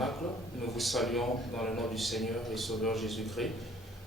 Tabernacle. Nous vous saluons dans le nom du Seigneur et Sauveur Jésus-Christ.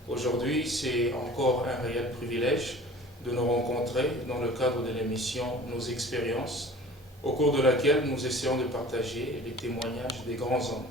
Aujourd'hui, c'est encore un réel privilège de nous rencontrer dans le cadre de l'émission Nos expériences, au cours de laquelle nous essayons de partager les témoignages des grands hommes,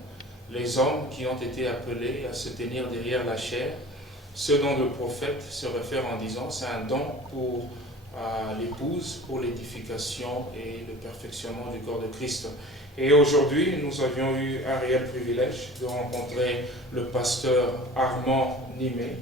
les hommes qui ont été appelés à se tenir derrière la chair, ce dont le prophète se réfère en disant c'est un don pour l'épouse, pour l'édification et le perfectionnement du corps de Christ. Et aujourd'hui, nous avions eu un réel privilège de rencontrer le pasteur Armand Nimé,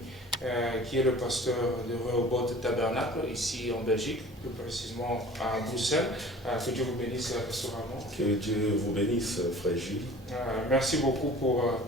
qui est le pasteur de Rehoboth Tabernacle, ici en Belgique, plus précisément à Bruxelles. Que Dieu vous bénisse, pasteur Armand. Que Dieu vous bénisse, frère Gilles. Merci beaucoup pour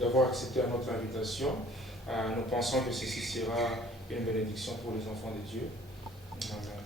d'avoir accepté notre invitation. Nous pensons que ceci sera une bénédiction pour les enfants de Dieu.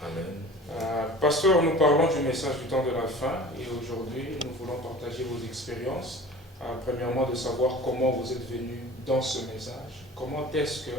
Amen. Pasteur, nous parlons du message du temps de la fin et aujourd'hui nous voulons partager vos expériences. Premièrement, de savoir comment vous êtes venu dans ce message. Comment est-ce que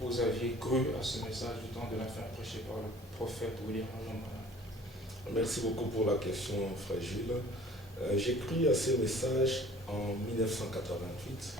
vous aviez cru à ce message du temps de la fin prêché par le prophète William Marion Branham? Merci beaucoup pour la question, frère Gilles. J'ai cru à ce message en 1988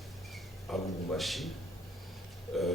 à Lubumbashi.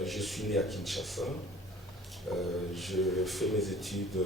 Je suis né à Kinshasa. Je fais mes études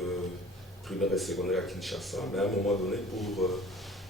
primaires et secondaires à Kinshasa, mais à un moment donné, pour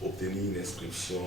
obtenir une inscription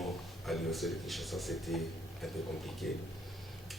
à l'université de Kinshasa, c'était un peu compliqué.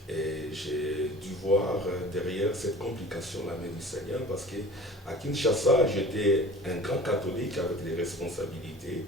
Et j'ai dû voir derrière cette complication la main du Seigneur, parce qu'à Kinshasa, j'étais un grand catholique avec des responsabilités.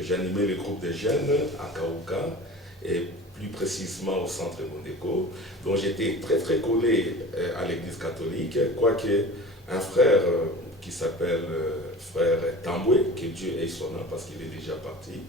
J'animais le groupe des jeunes à Kaouka, et plus précisément au centre Mondeko, dont j'étais très très collé à l'église catholique, quoique un frère qui s'appelle frère Tamboué, que Dieu ait son âme parce qu'il est déjà parti,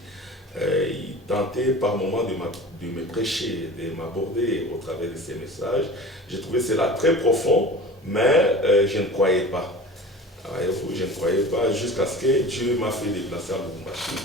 il tentait par moments de me prêcher, de m'aborder au travers de ses messages. J'ai trouvé cela très profond, mais je ne croyais pas. Je ne croyais pas jusqu'à ce que Dieu m'a fait déplacer à Lubumbashi.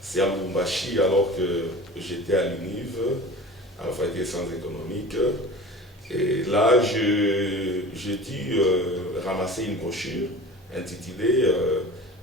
C'est à Lubumbashi, alors que j'étais à l'UNIV, à la faculté des sciences économiques. Et là, j'ai dû ramasser une brochure intitulée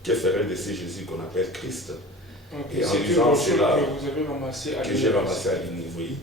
Que ferait de ce Jésus qu'on appelle Christ. Okay, et en lisant cela, que vous avez ramassé à que j'ai ramassé à l'UNIV, oui.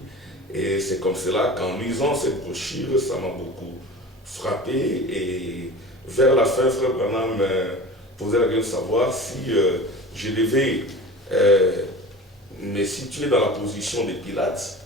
Et c'est comme cela qu'en lisant cette brochure, ça m'a beaucoup frappé. Et vers la fin, frère Branham me posait la question de savoir si je devais me situer dans la position de Pilate,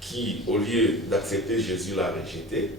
qui, au lieu d'accepter Jésus, l'a rejeté,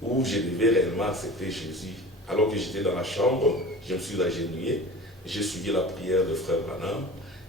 ou je devais réellement accepter Jésus. Alors que j'étais dans la chambre, je me suis agenouillé, j'ai suivi la prière de frère Branham,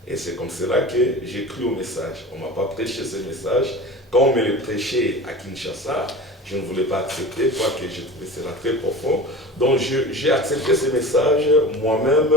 et c'est comme cela que j'ai cru au message. On ne m'a pas prêché ce message. Quand on me le prêchait à Kinshasa, je ne voulais pas accepter, quoique j'ai trouvé cela très profond. Donc j'ai accepté ce message moi-même,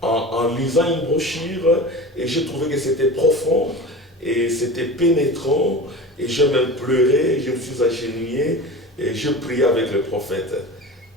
en lisant une brochure, et j'ai trouvé que c'était profond et c'était pénétrant, et j'ai même pleuré, je me suis agenouillé et je priais avec le prophète.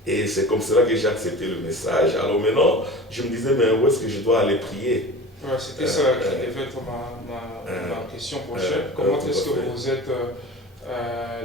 Et c'est comme cela que j'ai accepté le message. Alors maintenant, je me disais, mais où est-ce que je dois aller prier? Ouais, c'était ça qui devait être ma question prochaine. Comment est-ce que vous vous êtes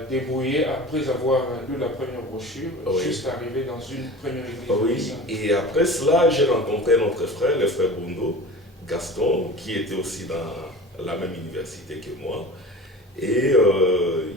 débrouillé après avoir lu la première brochure, juste arrivé dans une première église? Oui, et après cela, j'ai rencontré notre frère, le frère Bondo, Gaston, qui était aussi dans la même université que moi. Et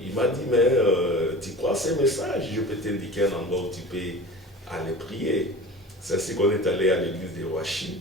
il m'a dit, mais tu crois à ces messages? Je peux t'indiquer un endroit où tu peux aller prier. C'est ainsi qu'on est allé à l'église de Roachi,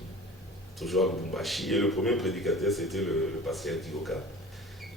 toujours à Lubumbashi. Et le premier prédicateur, c'était le pasteur Dioka.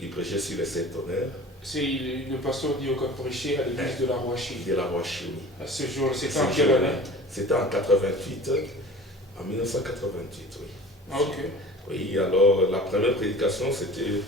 Il prêchait sur les sept tonnerres. C'est le pasteur Dioka prêchait à l'église de la Roachi. De la Roachi, oui. À ce jour, c'était en quelle année? C'était en 88, en 1988, oui. Ah, ok. Oui, alors la première prédication, c'était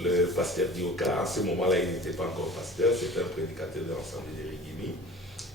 le pasteur Dioka. À ce moment-là, il n'était pas encore pasteur, c'était un prédicateur de l'ensemble de Rigini.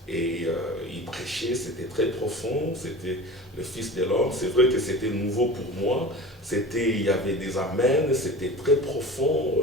Et il prêchait, c'était très profond, c'était le Fils de l'homme. C'est vrai que c'était nouveau pour moi, il y avait des amens, c'était très profond.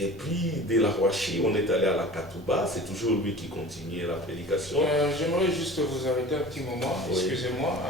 Et puis, de la Roachi, on est allé à la Katouba, c'est toujours lui qui continuait la prédication. J'aimerais juste vous arrêter un petit moment, excusez-moi.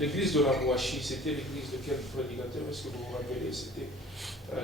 L'église de la Roachi, c'était l'église de quel prédicateur? Est-ce que vous vous rappelez?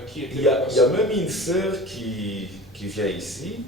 Qui était il y a même une sœur qui vient ici,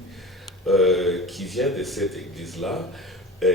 qui vient de cette église-là.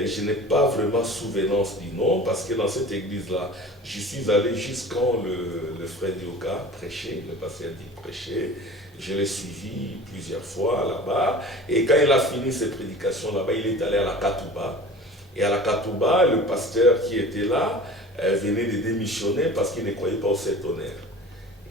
je n'ai pas vraiment souvenance du nom, parce que dans cette église-là, je suis allé jusqu'en le frère Dioka prêchait, le pasteur dit prêchait. Je l'ai suivi plusieurs fois là-bas. Et quand il a fini ses prédications là-bas, il est allé à la Katouba. Et à la Katouba, le pasteur qui était là venait de démissionner parce qu'il ne croyait pas au Saint-Tonnerre.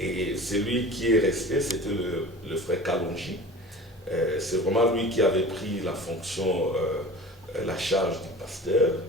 Et celui qui est resté, c'était le frère Kalonji. C'est vraiment lui qui avait pris la fonction, la charge du pasteur.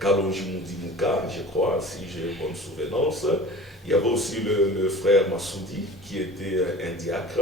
Kalonji Mundimuka, je crois, si j'ai bonne souvenance. Il y avait aussi le frère Massoudi, qui était un diacre.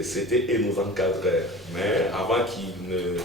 C'était et nous encadrer. Mais avant qu'il ne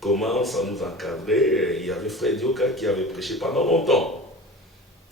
commence à nous encadrer, il y avait frère Dioka qui avait prêché pendant longtemps.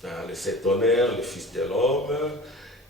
Le Saint-Tonnerre, le Fils de l'homme.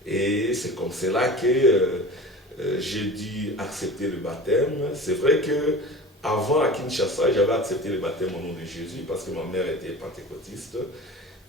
Et c'est comme cela que j'ai dû accepter le baptême. C'est vrai que avant à Kinshasa, j'avais accepté le baptême au nom de Jésus parce que ma mère était pentecôtiste.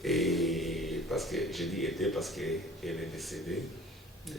Et parce que j'ai dit était parce qu'elle est décédée,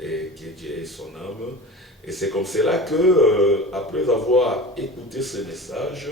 et que Dieu ait son âme. Et c'est comme cela que, après avoir écouté ce message,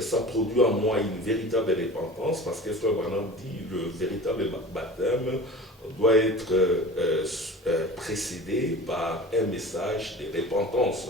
ça produit en moi une véritable repentance, parce que Frère Branham dit le véritable baptême doit être précédé par un message de repentance,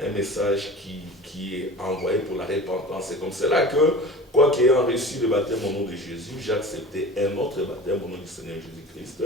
un message qui est envoyé pour la repentance. C'est comme cela que, quoi qu'ayant reçu le baptême au nom de Jésus, j'ai accepté un autre baptême au nom du Seigneur Jésus-Christ.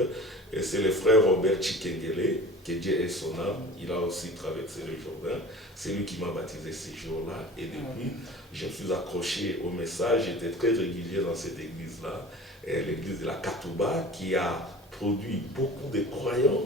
Et c'est le frère Robert Chikengele, que Dieu ait son âme. Il a aussi traversé le Jourdain. C'est lui qui m'a baptisé ces jours-là. Et depuis, je me suis accroché au message. J'étais très régulier dans cette église-là, l'église de la Katouba, qui a produit beaucoup de croyants.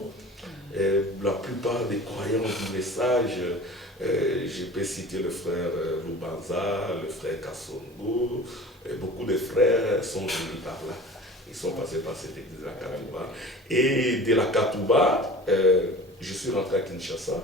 La plupart des croyants du message, je peux citer le frère Lubanza, le frère Kassongo, beaucoup de frères sont venus par là. Ils sont passés par cette église de la Katouba. Et de la Katouba, je suis rentré à Kinshasa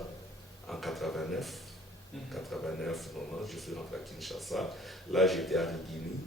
en 89. 89, non, je suis rentré à Kinshasa. Là, j'étais à Rigini.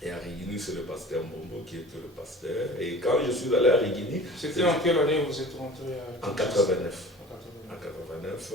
Et à Rigini, c'est le pasteur Mbombo qui était le pasteur. Et quand je suis allé à Rigini... C'était en quelle année vous êtes rentré à Kinshasa? En 89. En 89.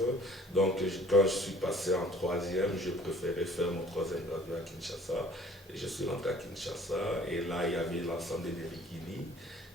Donc, quand je suis passé en troisième, je préférais faire mon troisième graduat à Kinshasa. Et je suis rentré à Kinshasa. Et là, il y avait l'Assemblée de Rigini,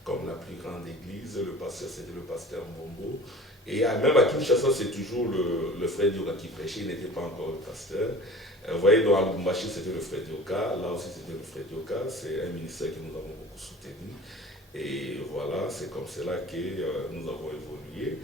comme la plus grande église. Le pasteur, c'était le pasteur Mbombo. Et même à Kinshasa, c'est toujours le frère Dioka qui prêchait. Il n'était pas encore le pasteur. Vous voyez, dans Lubumbashi, c'était le frère Dioka. Là aussi, c'était le frère Dioka. C'est un ministère que nous avons beaucoup soutenu. Et voilà, c'est comme cela que nous avons évolué.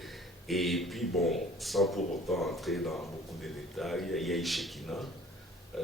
Et puis, bon, sans pour autant entrer dans beaucoup de détails, il y a eu Shekina.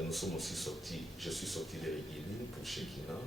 Nous sommes aussi sortis, je suis sorti de Rigini pour Shekina.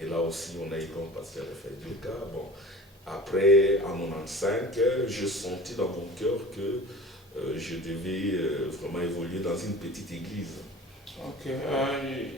Et là aussi, on a eu comme pasteur le frère Dioka. Bon, après, en 1995, je sentis dans mon cœur que je devais vraiment évoluer dans une petite église. Ok.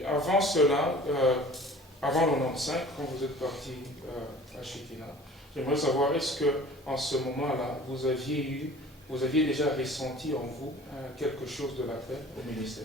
Avant cela, avant le 95, quand vous êtes parti à Shekina, j'aimerais savoir, est-ce qu'en ce moment-là, vous aviez déjà ressenti en vous quelque chose de l'appel au ministère?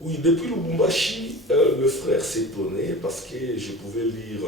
Oui, depuis Lubumbashi, le frère s'étonnait parce que je pouvais lire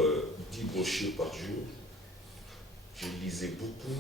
10 brochures par jour. Je lisais beaucoup,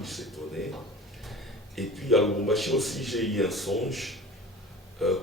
il s'étonnait. Et puis à Lubumbashi aussi, j'ai eu un songe,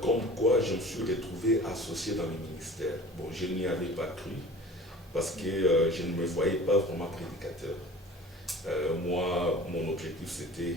comme quoi je me suis retrouvé associé dans le ministère. Bon, je n'y avais pas cru, parce que je ne me voyais pas vraiment prédicateur. Moi, mon objectif, c'était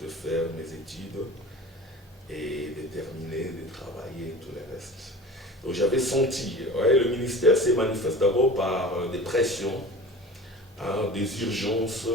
de faire mes études et de terminer, de travailler et tout le reste. Donc j'avais senti, ouais, le ministère se manifeste d'abord par des pressions, hein, des urgences,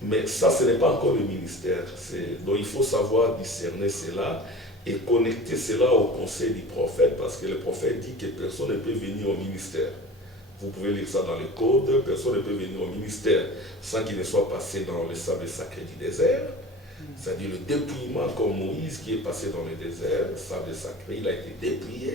mais ça, ce n'est pas encore le ministère. Donc il faut savoir discerner cela et connecter cela au conseil du prophète, parce que le prophète dit que personne ne peut venir au ministère. Vous pouvez lire ça dans les codes, personne ne peut venir au ministère sans qu'il ne soit passé dans le sable sacré du désert. C'est-à-dire le dépouillement comme Moïse qui est passé dans le désert, le sable sacré, il a été dépouillé.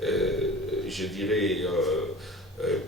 Je dirais,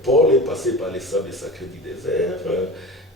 Paul est passé par les sables sacrés du désert.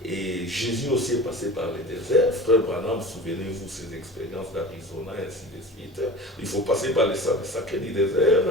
Et Jésus aussi est passé par le désert. Frère Branham, souvenez-vous ses expériences d'Arizona, et ainsi de suite. Il faut passer par les sables sacrés du désert.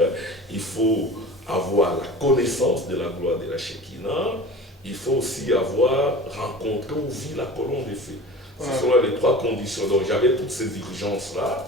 Il faut avoir la connaissance de la gloire de la Shekinah. Il faut aussi avoir rencontré ou vu la colonne de feu. Ce sont là les 3 conditions. Donc j'avais toutes ces exigences-là.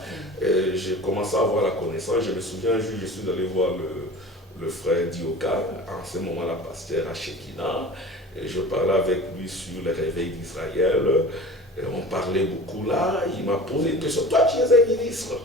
J'ai commencé à avoir la connaissance. Je me souviens un jour, je suis allé voir le frère Dioka, en ce moment-là pasteur à Shekinah. Et je parlais avec lui sur le réveil d'Israël. On parlait beaucoup là. Il m'a posé une question. Toi, tu es un ministre.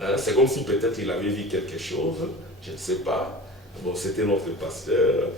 Hein, c'est comme si peut-être il avait vu quelque chose. Je ne sais pas. Bon, c'était notre pasteur.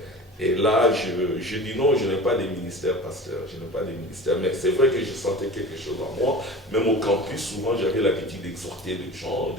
Et là, je dis non, je n'ai pas de ministère, pasteur, je n'ai pas de ministère. Mais c'est vrai que je sentais quelque chose en moi. Même au campus, souvent, j'avais l'habitude d'exhorter les gens,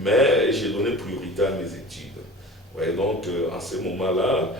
mais j'ai donné priorité à mes études. Ouais, donc, en ce moment-là,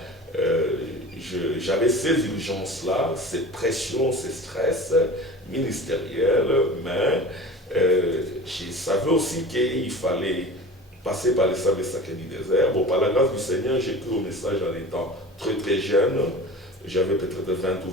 j'avais ces urgences-là, ces pressions, ces stress ministériels, mais je savais aussi qu'il fallait passer par les sables sacrés du désert. Bon, par la grâce du Seigneur, j'ai cru au message en étant très très jeune. J'avais peut-être 20 ou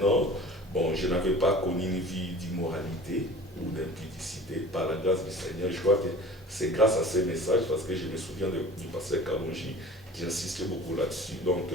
21 ans. Bon, je n'avais pas connu une vie d'immoralité ou d'impudicité. Par la grâce du Seigneur, je crois que c'est grâce à ces messages, parce que je me souviens du pasteur Kalonji qui insistait beaucoup là-dessus. Donc,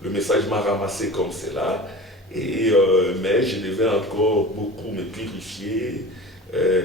le message m'a ramassé comme cela. Mais je devais encore beaucoup me purifier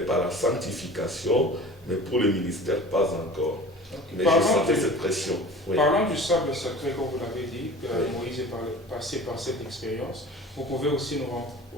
par la sanctification. Mais pour le ministère, pas encore. Okay. Mais je sentais cette pression. Oui. Parlant du sable sacré, comme vous l'avez dit, que Moïse est passé par cette expérience, vous pouvez aussi nous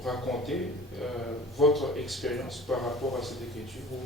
raconter votre expérience par rapport à cette écriture où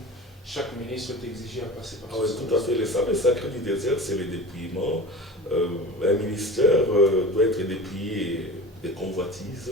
chaque ministre est exigé à passer par ce sable. Tout à fait. Le sable sacré du désert, c'est le dépouillement. Un ministère doit être dépouillé des convoitises,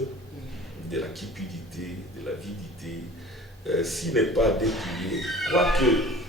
de la cupidité, de l'avidité. S'il n'est pas dépouillé, quoique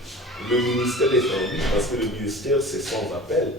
le ministère est en lui, parce que le ministère c'est sans appel.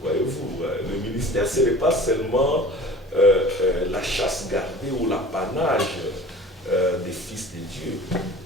Voyez-vous, le ministère ce n'est pas seulement la chasse gardée ou l'apanage des fils de Dieu.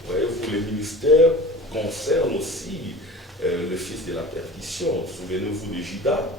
Voyez-vous, le ministère concerne aussi le fils de la perdition. Souvenez-vous de Judas,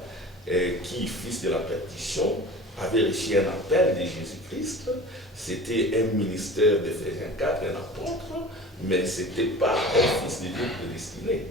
qui, fils de la perdition, avait reçu un appel de Jésus-Christ. C'était un ministère d'Éphésiens 4, un apôtre, mais ce n'était pas un fils de Dieu prédestiné.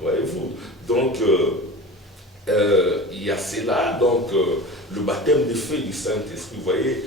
Voyez-vous. Donc, il y a cela, donc le baptême de feu du Saint-Esprit. Vous voyez,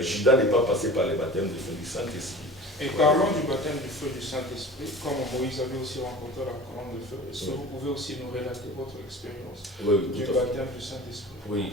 Judas n'est pas passé par le baptême de feu du Saint-Esprit. Et parlons du baptême du feu du Saint-Esprit, comme Moïse avait aussi rencontré la colonne de feu, est-ce que vous pouvez aussi nous relater votre expérience du baptême du Saint-Esprit? Oui,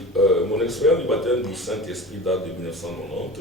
mon expérience du baptême du Saint-Esprit date de 1990.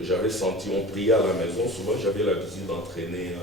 J'avais senti, on priait à la maison, souvent j'avais l'habitude d'entraîner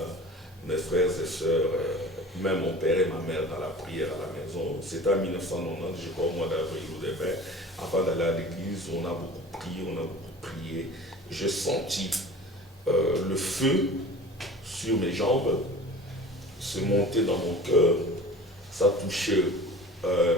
mes frères et sœurs, même mon père et ma mère dans la prière à la maison. C'était en 1990, je crois au mois d'avril ou de mai. Avant d'aller à l'église, on a beaucoup prié. J'ai senti le feu sur mes jambes se monter dans mon cœur, ça touchait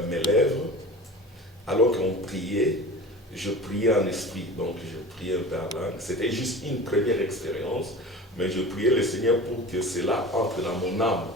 mes lèvres. Alors qu'on priait, je priais en esprit, donc je priais un peu en langue. C'était juste une première expérience, mais je priais le Seigneur pour que cela entre dans mon âme.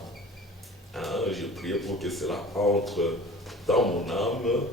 Hein? Je priais pour que cela entre dans mon âme,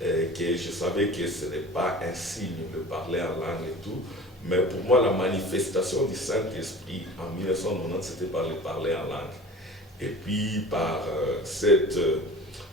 que je savais que ce n'est pas un signe de parler en langue et tout, mais pour moi, la manifestation du Saint-Esprit en 1990, c'était par le parler en langue. Et puis par cette,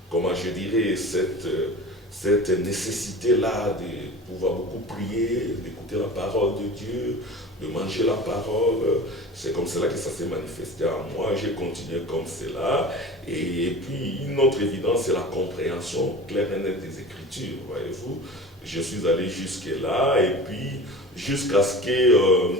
comment je dirais, cette nécessité-là de pouvoir beaucoup prier, d'écouter la parole de Dieu, de manger la parole. C'est comme cela que ça s'est manifesté en moi. J'ai continué comme cela. Et puis, une autre évidence, c'est la compréhension claire et nette des Écritures, voyez-vous. Je suis allé jusque-là, et puis, jusqu'à ce que,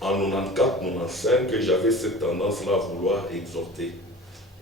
en 94-95, j'avais cette tendance-là à vouloir exhorter.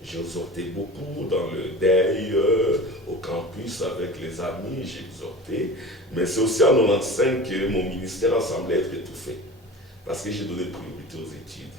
J'exhortais beaucoup dans le deuil, au campus, avec les amis, j'exhortais. Mais c'est aussi en 95 que mon ministère a semblé être étouffé. Parce que j'ai donné priorité aux études.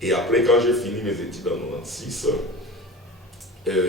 Et après, quand j'ai fini mes études en 96,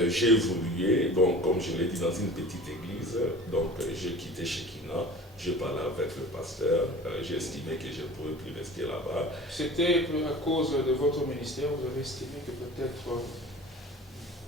j'ai évolué, donc comme je l'ai dit, dans une petite église. Donc j'ai quitté Shekinah, j'ai parlé avec le pasteur, j'ai estimé que je ne pouvais plus rester là-bas. C'était à cause de votre ministère, vous avez estimé que peut-être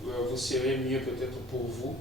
vous seriez mieux peut-être pour vous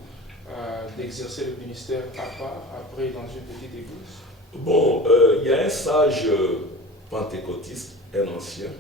d'exercer le ministère à part, après dans une petite église? Bon, il y a un sage pentecôtiste, un ancien,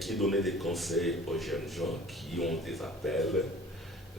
qui donnait des conseils aux jeunes gens qui ont des appels,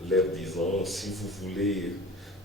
leur disant, si vous voulez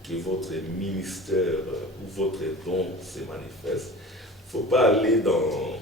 que votre ministère ou votre don se manifeste, il faut pas aller dans...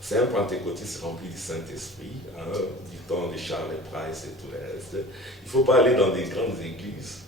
C'est un pentecôtiste rempli du Saint-Esprit, hein, du temps de Charles Price et tout le reste. Il ne faut pas aller dans des grandes églises,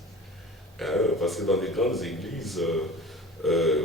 hein, parce que dans des grandes églises,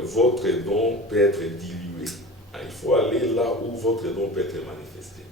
votre don peut être dilué. Hein, il faut aller là où votre don peut être manifesté.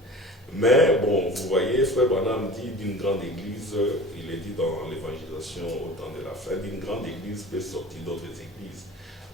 Mais bon, vous voyez, Frère Branham dit d'une grande église, il est dit dans l'évangélisation au temps de la fin, d'une grande église peut sortir d'autres églises.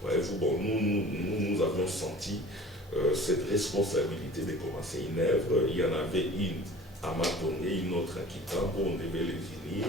Voyez-vous, bon, nous avions senti cette responsabilité de commencer une œuvre. Il y en avait une à Matongue, une autre à Kitambo, on devait les finir.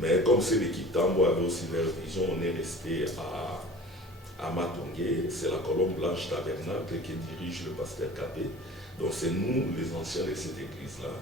Mais comme c'est les Kitambo avaient aussi leur vision, on est resté à Matongue. C'est la colombe blanche tabernacle qui dirige le pasteur Kabé. Donc c'est nous, les anciens de cette église-là.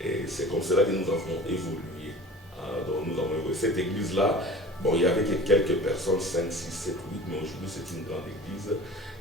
Et c'est comme cela que nous avons évolué. Hein, donc nous avons évolué. Cette église-là, bon, il y avait que quelques personnes, 5, 6, 7, 8, mais aujourd'hui c'est une grande église.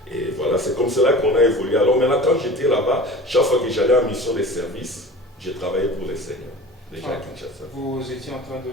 Et voilà, c'est comme cela qu'on a évolué. Alors maintenant, quand j'étais là-bas, chaque fois que j'allais en mission de service, j'ai travaillé pour les seigneurs, déjà à Kinshasa. Vous étiez en train de...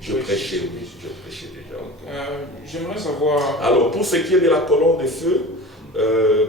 Je prêchais, oui, je prêchais déjà. J'aimerais savoir... Alors, pour ce qui est de la colonne de feu,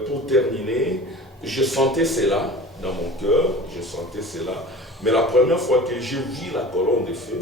pour terminer, je sentais cela dans mon cœur, je sentais cela. Mais la première fois que je vis la colonne de feu,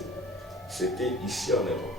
c'était ici en Europe.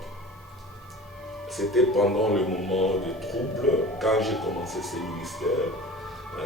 C'était pendant le moment de trouble, quand j'ai commencé ce ministère.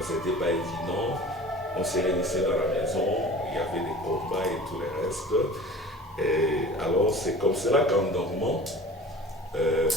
C'était pas évident. On se réunissait dans la maison, il y avait des combats et tout le reste. Et alors c'est comme cela qu'en dormant,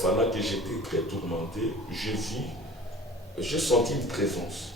pendant que j'étais très tourmenté, j'ai senti une présence.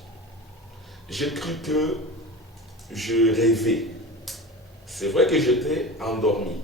J'ai cru que je rêvais. C'est vrai que j'étais endormi.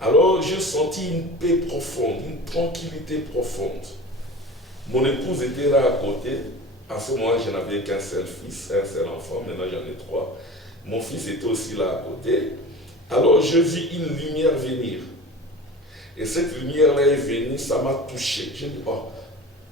Alors j'ai senti une paix profonde, une tranquillité profonde. Mon épouse était là à côté. À ce moment, je n'avais qu'un seul fils, un seul enfant. Maintenant, j'en ai 3. Mon fils était aussi là à côté. Alors je vis une lumière venir. Et cette lumière-là est venue, ça m'a touché. J'ai dit, oh.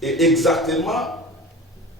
Et exactement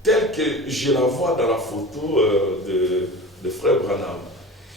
telle que je la vois dans la photo de Frère Branham.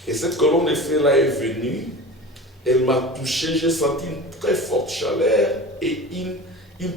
Et cette colonne de feu-là est venue. Elle m'a touché, j'ai senti une très forte chaleur et une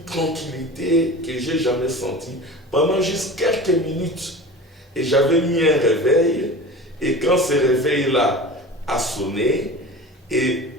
tranquillité que je n'ai jamais sentie pendant juste quelques minutes. Et j'avais mis un réveil, et quand ce réveil-là a sonné, et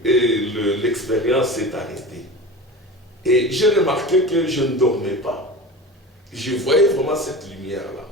l'expérience s'est arrêtée. Et j'ai remarqué que je ne dormais pas. Je voyais vraiment cette lumière-là.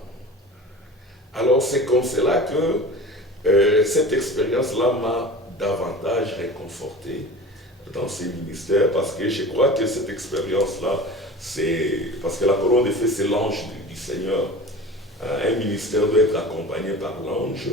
Alors c'est comme cela que cette expérience-là m'a davantage réconforté dans ces ministères, parce que je crois que cette expérience-là, c'est parce que la colonne de feu, c'est l'ange du Seigneur. Un ministère doit être accompagné par l'ange,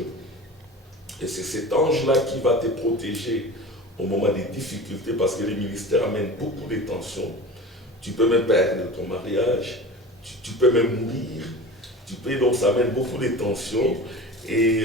et c'est cet ange-là qui va te protéger au moment des difficultés, parce que les ministères amènent beaucoup de tensions. Tu peux même perdre ton mariage, tu peux même mourir, donc ça amène beaucoup de tensions. Et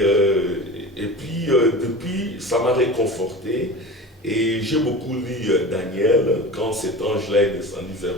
puis, depuis, ça m'a réconforté. Et j'ai beaucoup lu Daniel, quand cet ange-là est descendu vers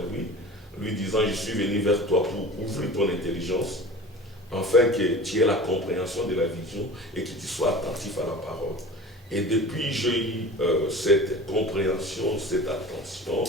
lui disant, je suis venu vers toi pour ouvrir ton intelligence, afin que tu aies la compréhension de la vision et que tu sois attentif à la parole. Et depuis, j'ai eu cette compréhension, cette attention,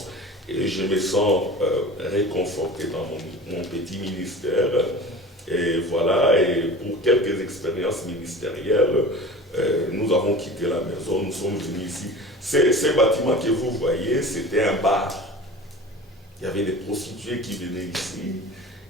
et je me sens réconforté dans mon petit ministère. Et voilà, et pour quelques expériences ministérielles, nous avons quitté la maison, nous sommes venus ici. Ces bâtiments que vous voyez, c'était un bar. Il y avait des prostituées qui venaient ici,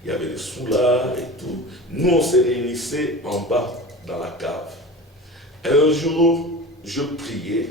il y avait des soulards et tout. Nous, on se réunissait en bas, dans la cave. Un jour, je priais,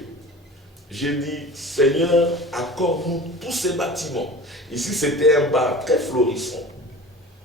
j'ai dit, Seigneur, accorde-nous tous ces bâtiments. Ici, c'était un bar très florissant.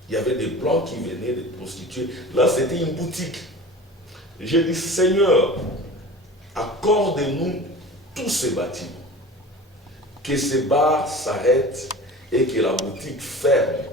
Il y avait des blancs qui venaient, des prostituées. Là, c'était une boutique. J'ai dit, Seigneur, accorde-nous tous ces bâtiments. Que ces bars s'arrêtent et que la boutique ferme.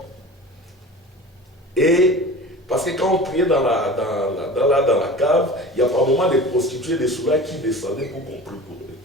Et parce que quand on priait dans la cave, il y a par moments des prostituées, des soulards qui descendaient pour qu'on prie pour eux.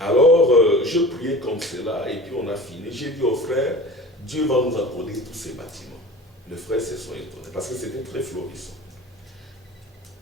Alors, je priais comme cela et puis on a fini. J'ai dit au frère, Dieu va nous accorder tous ces bâtiments. Les frères se sont étonnés parce que c'était très florissant.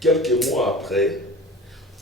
Quelques mois après,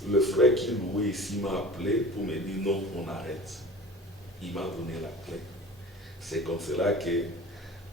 le frère qui louait ici m'a appelé pour me dire non, on arrête. Il m'a donné la clé. C'est comme cela que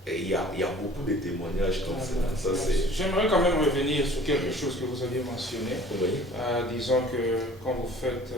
Et il y a beaucoup de témoignages comme ça. J'aimerais quand même revenir sur quelque chose que vous aviez mentionné. Oui. Disons que quand vous faites,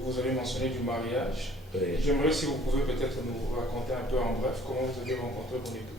vous avez mentionné du mariage. Oui. J'aimerais si vous pouvez peut-être nous raconter un peu en bref comment vous avez rencontré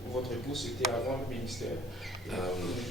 votre épouse. C'était avant le ministère.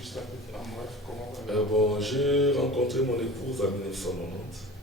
Juste un peu en bref, comment vous avez... Bon, j'ai rencontré mon épouse en 1990.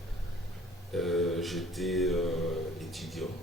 J'étais étudiant.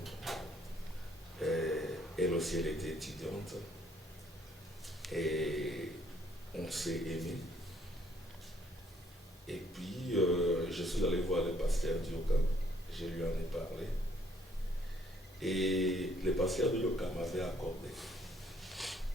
Elle aussi, elle était étudiante. Et on s'est aimés. Et puis, je suis allé voir le pasteur Dioka. Je lui en ai parlé. Et le pasteur Dioka m'avait accordé.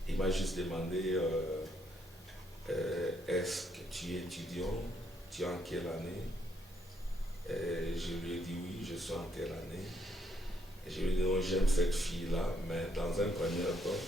Il m'a juste demandé, est-ce que tu es étudiant? Tu es en quelle année? Je lui ai dit oui, je suis en telle année. Je lui ai dit non, j'aime cette fille-là, mais dans un premier temps,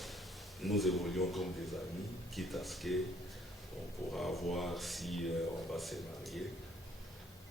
nous évoluons comme des amis, quitte à ce qu'on pourra voir si on va se marier.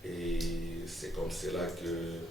Et c'est comme cela que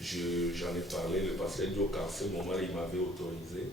j'en ai parlé. Le pasteur Dioka, à ce moment-là, il m'avait autorisé.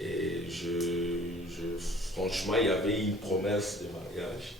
Et franchement, il y avait une promesse de mariage.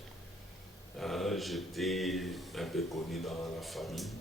J'étais un peu connu dans la famille.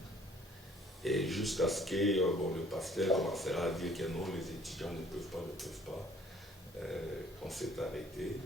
Et jusqu'à ce que le pasteur commencera à dire que non, les étudiants ne peuvent pas. On s'est arrêté.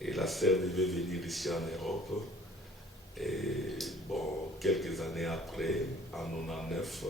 Et la sœur devait venir ici en Europe. Et quelques années après, en 1999,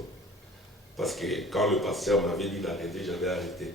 parce que quand le pasteur m'avait dit d'arrêter, j'avais arrêté.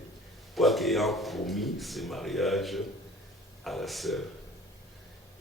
Quoique ayant promis ce mariage à la sœur.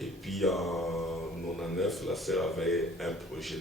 Et puis en 1999, la sœur avait un projet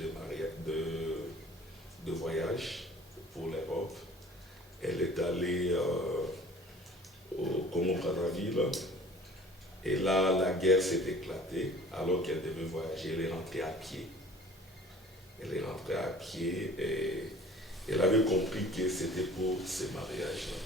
de voyage pour l'Europe. Elle est allée au Congo-Brazzaville. Et là, la guerre s'est éclatée. Alors qu'elle devait voyager, elle est rentrée à pied. Et elle avait compris que c'était pour ce mariage-là.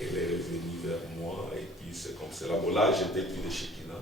Elle est revenue vers moi et puis c'est comme cela. Bon, là, j'étais plus de Shekina,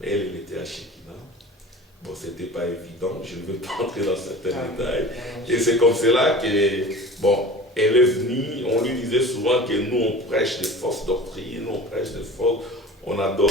mais elle était à Shekina. Bon, c'était pas évident, je ne veux pas entrer dans certains détails. Et c'est comme cela que, elle est venue, on lui disait souvent que nous, on prêche des fausses doctrines, on adore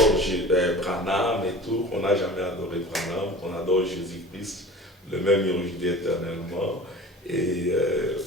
Branham et tout. On n'a jamais adoré Branham, on adore Jésus-Christ, le même aujourd'hui éternellement. Et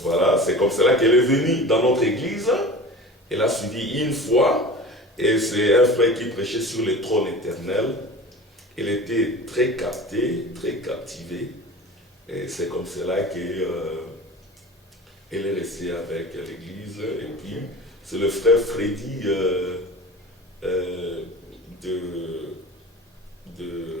voilà, c'est comme cela qu'elle est venue dans notre église. Elle a suivi une fois, et c'est un frère qui prêchait sur le trône éternel. Elle était très captée, très captivée. Et c'est comme cela qu'elle est restée avec l'église. Et puis, c'est le frère Freddy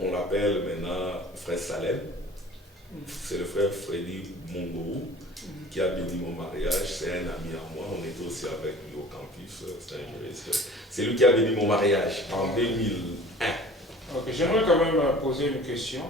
on l'appelle maintenant frère Salem. C'est le frère Freddy Mongou qui a béni mon mariage. C'est un ami à moi. On était aussi avec lui au campus. C'est un juriste. C'est lui qui a béni mon mariage en 2001. Okay. J'aimerais quand même poser une question.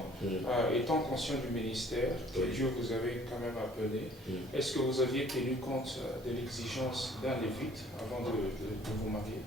Étant conscient du ministère que Dieu vous avait quand même appelé, est-ce que vous aviez tenu compte de l'exigence d'un lévite avant de vous marier?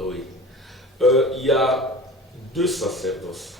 Oui. Il y a deux sacerdoces.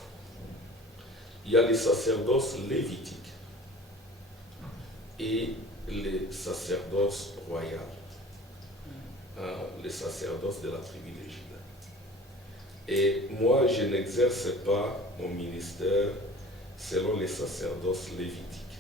Il y a les sacerdoces lévitiques et les sacerdoces royales. Les sacerdoces de la tribu de Juda. Et moi, je n'exerce pas mon ministère selon les sacerdoces lévitiques.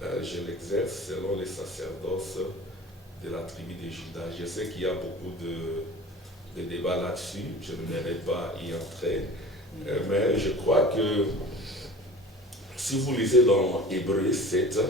Je l'exerce selon les sacerdoces de la tribu de Juda. Je sais qu'il y a beaucoup de débats là-dessus, je ne n'aimerais pas y entrer, mais je crois que si vous lisez dans Hébreux 7,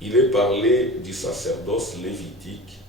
il est parlé du sacerdoce lévitique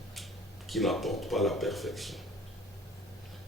qui n'apporte pas la perfection.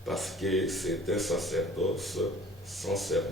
Parce que c'est un sacerdoce sans serment.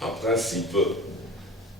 En principe,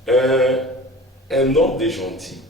un homme de gentil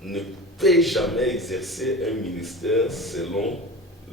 ne peut jamais exercer un ministère selon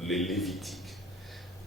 les Lévitiques.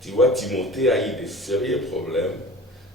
Tu vois, Timothée a eu des sérieux problèmes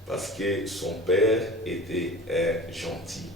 parce que son père était un gentil.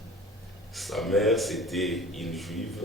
Sa mère, c'était une juive.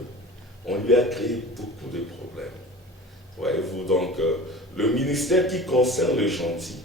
On lui a créé beaucoup de problèmes. Voyez-vous, donc, le ministère qui concerne le gentil,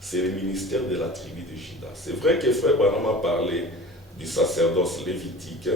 c'est le ministère de la tribu de Juda. C'est vrai que Frère Branham a parlé du sacerdoce lévitique,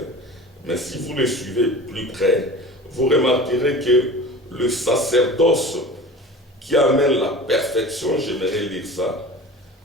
mais si vous le suivez plus près, vous remarquerez que le sacerdoce qui amène la perfection, j'aimerais lire ça,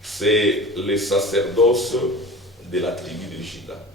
c'est le sacerdoce de la tribu de Juda.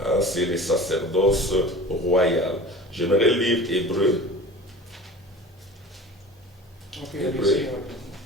Hein, c'est le sacerdoce royal. J'aimerais lire Hébreu.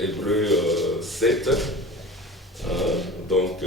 Hébreu 7. Hein, donc,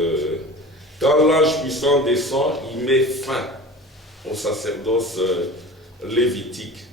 quand l'ange puissant descend, il met fin au sacerdoce lévitique.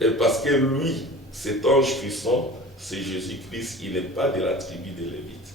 Et parce que lui, cet ange puissant, c'est Jésus-Christ, il n'est pas de la tribu des Lévites,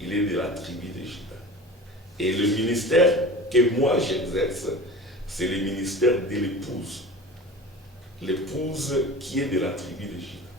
il est de la tribu de Juda. Et le ministère que moi j'exerce, c'est le ministère de l'épouse. L'épouse qui est de la tribu de Juda.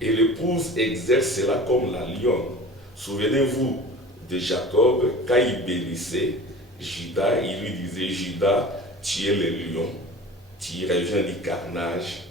Et l'épouse exerce cela comme la lionne. Souvenez-vous de Jacob, quand il bénissait Juda, il lui disait, Juda, tu es le lion, tu reviens du carnage,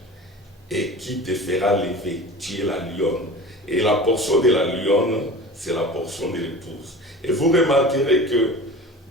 et qui te fera lever, tu es la lionne. Et la portion de la lionne, c'est la portion de l'épouse. Et vous remarquerez que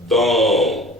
dans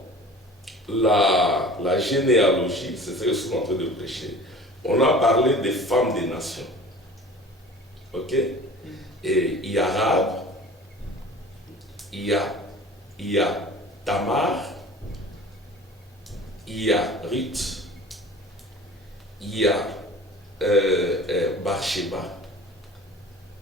la généalogie, c'est ce que je suis en train de prêcher, on a parlé des femmes des nations. Ok? Et il y a Rahab, il y a Tamar, il y a Ruth, il y a Bathsheba,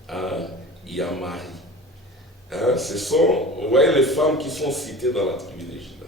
hein, il y a Marie. Hein, ce sont les femmes qui sont citées dans la tribu de Juda.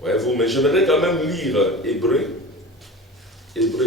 Voyez-vous, mais je voudrais quand même lire Hébreu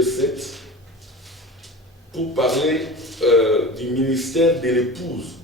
7, pour parler du ministère de l'épouse.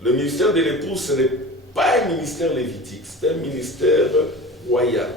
Le ministère de l'épouse, ce n'est pas un ministère lévitique, c'est un ministère royal.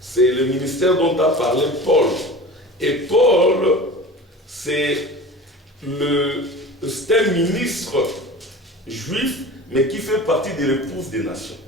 C'est le ministère dont a parlé Paul. Et Paul, c'est un ministre juif, mais qui fait partie de l'épouse des nations.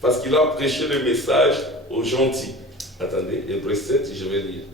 Parce qu'il a prêché le message aux gentils. Attendez, Hébreu 7, je vais lire.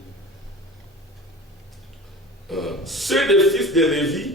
Ceux des fils de Lévi,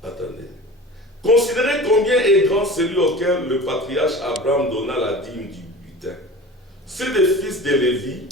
attendez, considérez combien est grand celui auquel le patriarche Abraham donna la dîme du butin. Ceux des fils de Lévi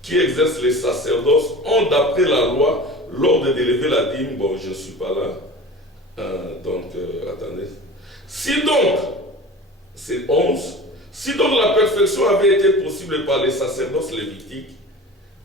qui exercent les sacerdoces ont d'après la loi l'ordre d'élever la dîme. Bon, je ne suis pas là. Attendez. Si donc, c'est 11, si donc la perfection avait été possible par les sacerdoces lévitiques,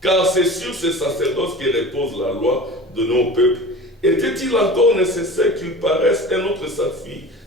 car c'est sur ces sacerdoces que repose la loi de nos peuples, était-il encore nécessaire qu'il paraisse un autre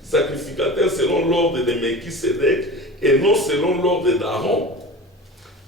sacrificateur selon l'ordre de Melchisédek et non selon l'ordre d'Aaron?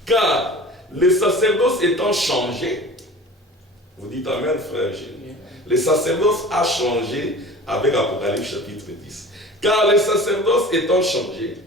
Car les sacerdoces étant changés, vous dites Amen, frère Gilles, les sacerdoces a changé avec Apocalypse chapitre 10. Car les sacerdoces étant changés,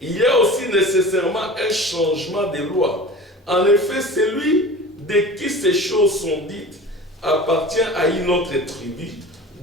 il y a aussi nécessairement un changement des lois. En effet, celui de qui ces choses sont dites appartient à une autre tribu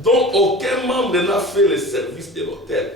dont aucun membre n'a fait le service de l'autel.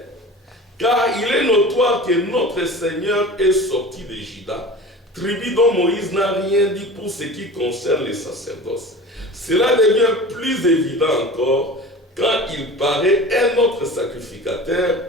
Car il est notoire que notre Seigneur est sorti de Juda, tribu dont Moïse n'a rien dit pour ce qui concerne les sacerdoces. Cela devient plus évident encore quand il paraît un autre sacrificateur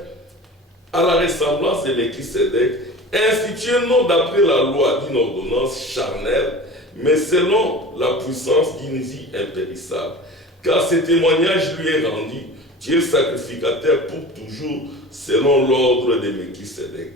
à la ressemblance de Melchisédek, institué non d'après la loi d'une ordonnance charnelle, mais selon la puissance d'une vie impérissable. Car ce témoignage lui est rendu, tu es sacrificateur pour toujours, selon l'ordre de Melchisédek.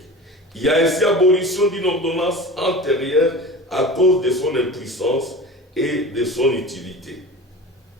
Il y a ainsi abolition d'une ordonnance antérieure à cause de son impuissance et de son utilité.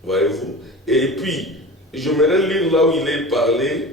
Voyez-vous? Et puis, je voudrais lire là où il est parlé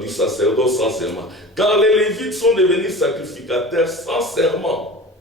du sacerdoce sans serment. Car les Lévites sont devenus sacrificateurs sans serment.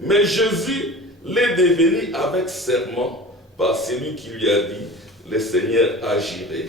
Mais Jésus l'est devenu avec serment par celui qui lui a dit, le Seigneur agirait,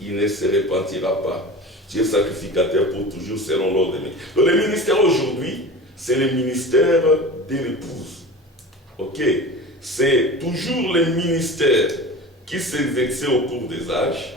il ne se repentira pas. Tu es sacrificateur pour toujours selon l'ordre de Dieu. Donc le ministère aujourd'hui, c'est le ministère de l'épouse. Ok? C'est toujours le ministère qui s'exerçait au cours des âges,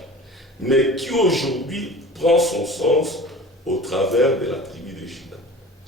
mais qui aujourd'hui prend son sens au travers de la tribu de Juda.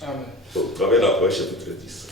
Amen. Au travers de la Apocalypse chapitre 10.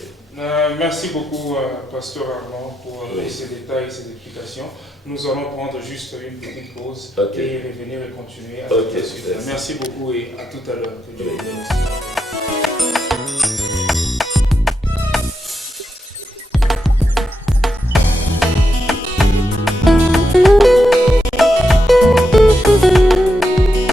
Merci beaucoup, Pasteur Armand, pour ces détails, ces explications. Nous allons prendre juste une petite pause et revenir et continuer à la suite. Merci beaucoup et à tout à l'heure. Que Dieu vous bénisse.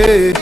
mike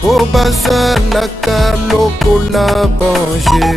po bazalaka lokola bange.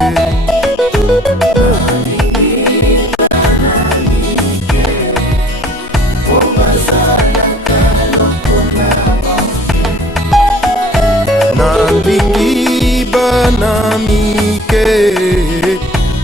Nalingi bana mike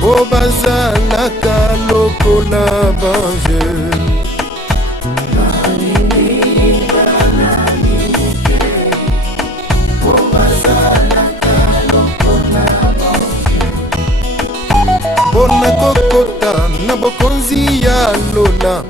po bazalaka lokola bange. Bona kokota na bokonzi ya lola,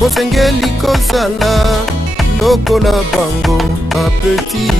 bosengeli kozala lokola bango bapeti.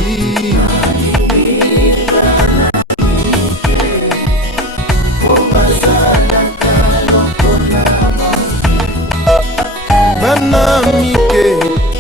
Bana mike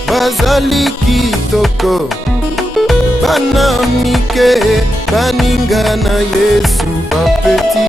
bazali kitoko, bana mike baninga na Yesu bapeti.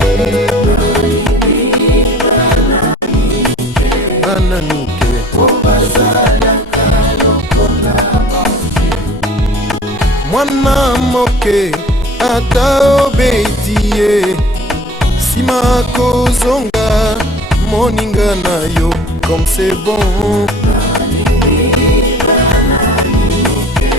Bana mike mwana moke ata obeti ye, sima kozonga moninga na yo comme c'est bon.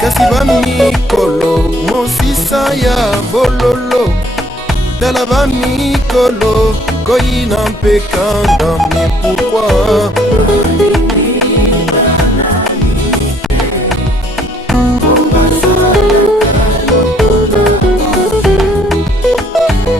Kasi bamikolo mosisa ya bololo, tala bamikolo koyina mpe kanda, mais pourquoi?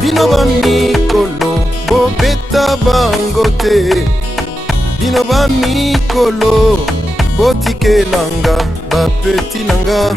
Bino bamikolo bobeta bango te, bino bamikolo botikelanga bapeti nanga.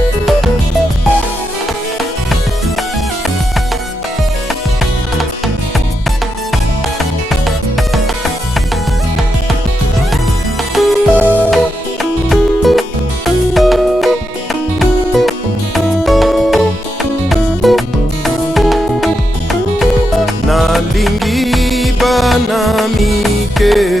Nalingi bana mike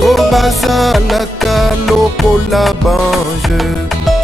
po bazalaka lokola bange.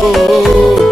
Oh,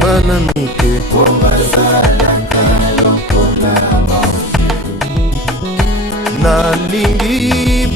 bana mike po bazalaka lokola bange. Nalingi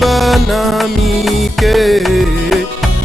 bana mike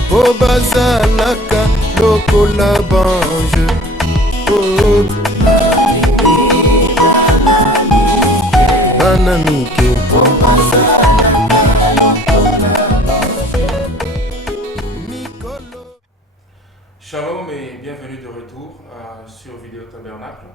po bazalaka lokola bange. Oh, bana mike po bazalaka lokola mikolo. Shalom et bienvenue de retour sur Vidéo Tabernacle.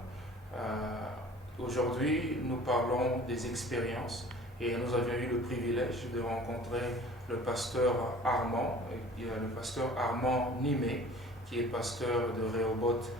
Aujourd'hui, nous parlons des expériences et nous avions eu le privilège de rencontrer le pasteur Armand, le pasteur Armand Nimé, qui est pasteur de Rehoboth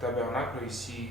Tabernacle ici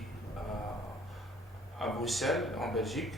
à Bruxelles, en Belgique.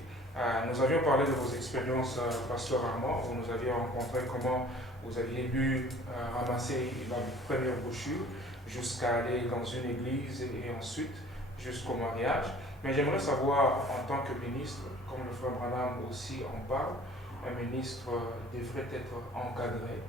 Nous avions parlé de vos expériences, pasteur Armand. Vous nous aviez rencontré comment vous aviez dû ramasser la première brochure jusqu'à aller dans une église et ensuite jusqu'au mariage. Mais j'aimerais savoir, en tant que ministre, comme le frère Branham aussi en parle, un ministre devrait être encadré.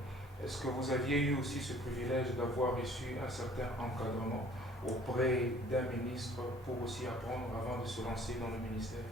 Est-ce que vous aviez eu aussi ce privilège d'avoir reçu un certain encadrement auprès d'un ministre pour aussi apprendre avant de se lancer dans le ministère?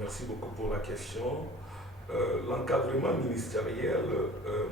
Merci beaucoup pour la question. L'encadrement ministériel,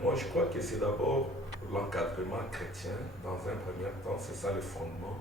moi je crois que c'est d'abord l'encadrement chrétien dans un premier temps, c'est ça le fondement,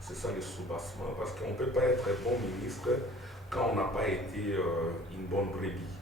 c'est ça le soubassement, parce qu'on ne peut pas être bon ministre quand on n'a pas été une bonne brebis,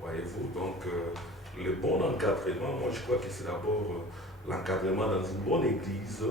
voyez-vous. Donc le bon encadrement, moi je crois que c'est d'abord l'encadrement dans une bonne église,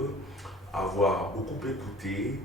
avoir beaucoup écouté,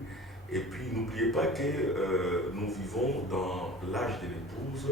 et puis n'oubliez pas que nous vivons dans l'âge de l'épouse.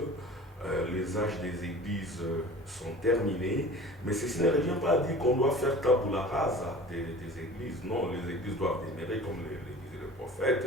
Les âges des églises sont terminés, mais ceci ne revient pas à dire qu'on doit faire tabula rasa des églises. Non, les églises doivent demeurer comme l'église de prophète.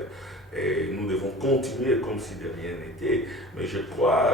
Et nous devons continuer comme si de rien n'était. Mais je crois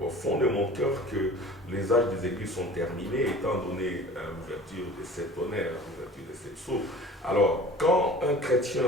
au fond de mon cœur que les âges des églises sont terminés, étant donné l'ouverture de cet honneur, l'ouverture de cette sceau. Alors, quand un chrétien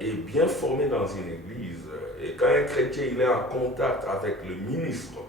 est bien formé dans une église, et quand un chrétien il est en contact avec le ministre,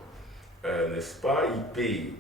n'est-ce pas, il peut,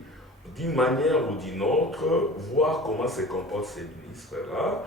d'une manière ou d'une autre, voir comment se comportent ces ministres-là.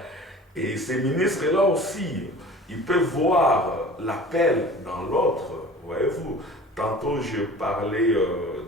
Et ces ministres-là aussi, ils peuvent voir l'appel dans l'autre, voyez-vous. Tantôt, je parlais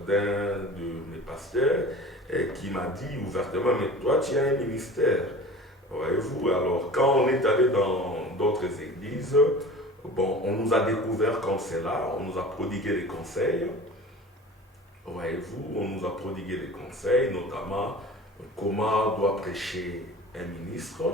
d'un de mes pasteurs qui m'a dit ouvertement, mais toi, tu as un ministère, voyez-vous. Alors, quand on est allé dans d'autres églises, bon, on nous a découvert comme c'est là, on nous a prodigué des conseils, voyez-vous, on nous a prodigué des conseils, notamment comment doit prêcher un ministre.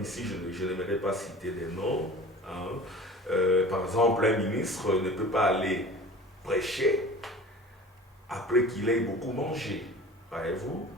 Ici, je n'aimerais pas citer des noms. Par exemple, un ministre ne peut pas aller prêcher après qu'il ait beaucoup mangé, voyez-vous.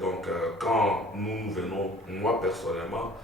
Donc, quand nous venons, moi personnellement,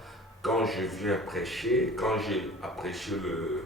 quand je viens prêcher, quand j'ai à prêcher le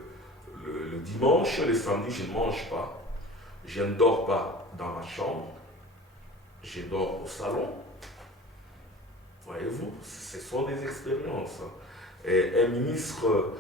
dimanche, le samedi, je ne mange pas. Je ne dors pas dans ma chambre, je dors au salon. Voyez-vous, ce sont des expériences. Et un ministre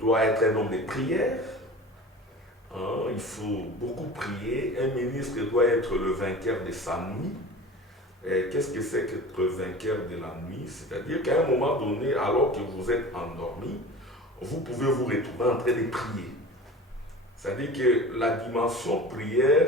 doit être un homme de prière. Il faut beaucoup prier. Un ministre doit être le vainqueur de sa nuit. Qu'est-ce que c'est qu'être vainqueur de la nuit? C'est-à-dire qu'à un moment donné, alors que vous êtes endormi, vous pouvez vous retrouver en train de prier. C'est-à-dire que la dimension prière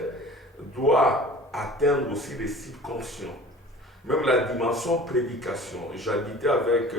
doit atteindre aussi les subconscients. Même la dimension prédication. J'habitais avec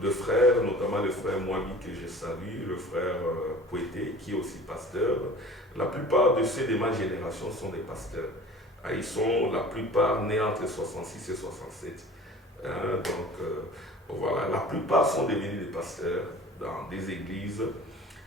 deux frères, notamment le frère Moabi que je salue, le frère Poueté qui est aussi pasteur. La plupart de ceux de ma génération sont des pasteurs. Ils sont la plupart nés entre 66 et 67. Voilà, la plupart sont devenus des pasteurs dans des églises.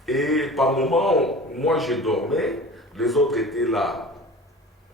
Et par moments, moi je dormais, les autres étaient là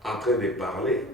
en train de parler.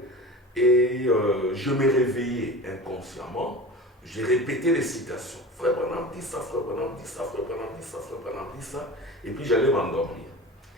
Et je me réveillais inconsciemment, j'ai répété les citations. Frère Branham dit ça, Frère Branham dit ça, Frère Branham dit ça, Frère Branham dit ça. Et puis j'allais m'endormir.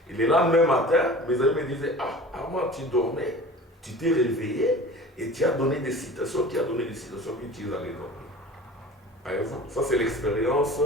Et le lendemain matin, mes amis me disaient, ah, Armand, tu dormais, tu t'es réveillé et tu as donné des citations, puis tu es allé dormir. Ça, c'est l'expérience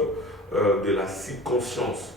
de la subconscience.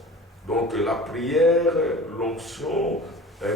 Donc la prière, l'onction,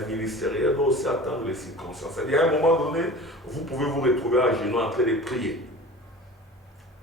ministériel doit aussi atteindre les circonstances. C'est-à-dire, à un moment donné, vous pouvez vous retrouver à genoux en train de prier.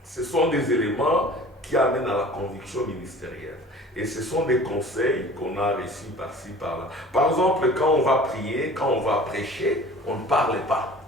Ce sont des éléments qui amènent à la conviction ministérielle. Et ce sont des conseils qu'on a reçus par-ci, par-là. Par exemple, quand on va prier, quand on va prêcher, on ne parle pas.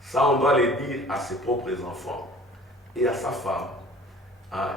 Ça, on doit le dire à ses propres enfants et à sa femme.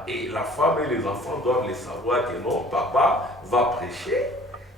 Et la femme et les enfants doivent le savoir que non, papa va prêcher.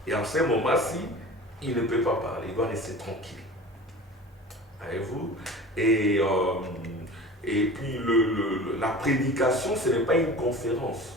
Et en ce moment-ci, il ne peut pas parler, il doit rester tranquille. Voyez-vous? Et puis la prédication, ce n'est pas une conférence.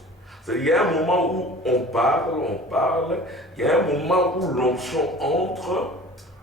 Il y a un moment où on parle, il y a un moment où l'onction entre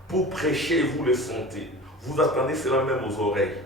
pour prêcher et vous le sentez. Vous attendez cela même aux oreilles.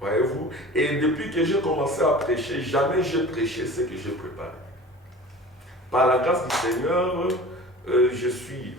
Voyez-vous? Et depuis que j'ai commencé à prêcher, jamais je prêchais ce que j'ai préparé. Par la grâce du Seigneur, je suis,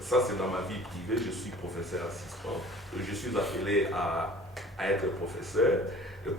ça c'est dans ma vie privée, je suis professeur assistant, je suis appelé à être professeur.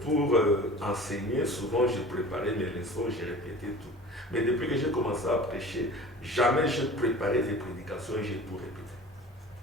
Pour enseigner, souvent j'ai préparé mes leçons, j'ai répété tout. Mais depuis que j'ai commencé à prêcher, jamais je préparais des prédications et j'ai tout répété.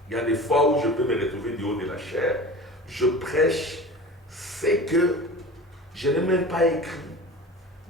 Il y a des fois où je peux me retrouver du haut de la chair, je prêche ce que je n'ai même pas écrit.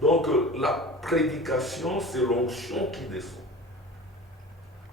Donc la prédication, c'est l'onction qui descend.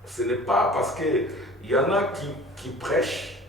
Ce n'est pas parce qu'il y en a qui prêchent,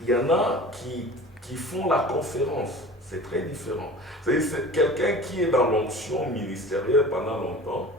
il y en a qui font la conférence. C'est très différent. C'est quelqu'un qui est dans l'onction ministérielle pendant longtemps,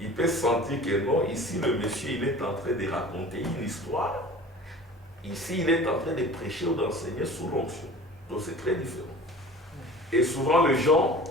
il peut sentir que non, ici le monsieur il est en train de raconter une histoire, ici il est en train de prêcher ou d'enseigner sous l'onction. Donc c'est très différent. Et souvent les gens,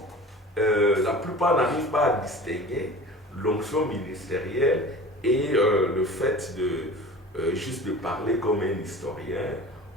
la plupart n'arrivent pas à distinguer l'onction ministérielle et le fait de juste de parler comme un historien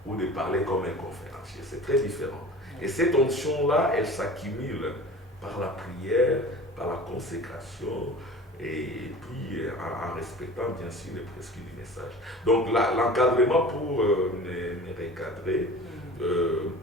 ou de parler comme un conférencier. C'est très différent. Et cette onction-là, elle s'accumule par la prière, par la consécration, et puis en respectant bien sûr les prescrits du message. Donc là, l'encadrement pour me recadrer,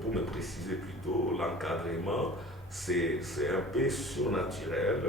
pour me préciser plutôt, l'encadrement, c'est un peu surnaturel.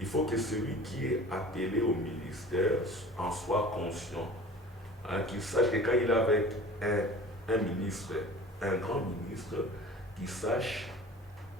Il faut que celui qui est appelé au ministère en soit conscient. Hein, qu'il sache que quand il est avec un ministre, un grand ministre, qu'il sache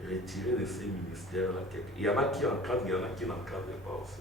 retirer de ces ministères-là. Il y en a qui encadrent, il y en a qui n'encadrent pas aussi.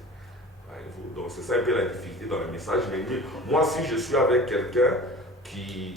Donc c'est ça un peu la difficulté dans le message. Mais moi, si je suis avec quelqu'un qui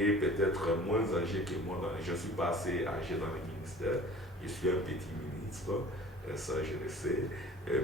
est peut-être moins âgé que moi, je ne suis pas assez âgé dans les ministères, je suis un petit ministre, ça je le sais,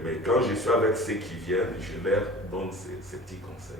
mais quand je suis avec ceux qui viennent, je leur donne ces petits conseils.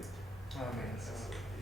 Amen.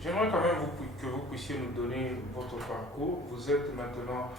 J'aimerais quand même que vous puissiez nous donner votre parcours. Vous êtes maintenant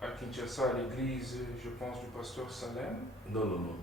à Kinshasa, à l'église, je pense, du pasteur Salem. Non.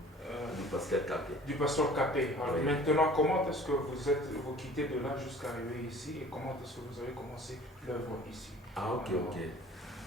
Du pasteur Capé. Du pasteur Capé. Alors oui. Maintenant, comment est-ce que vous quittez de là jusqu'à arriver ici et comment est-ce que vous avez commencé l'œuvre ici? Ah, ok.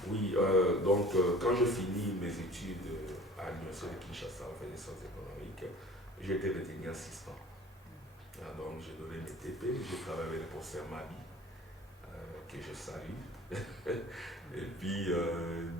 Oui, donc quand je finis mes études à l'Université de Kinshasa, en fait des sciences économiques, j'ai été retenu assistant. Donc j'ai donné mes TP, j'ai travaillé avec le professeur Mabi, que je salue. Et puis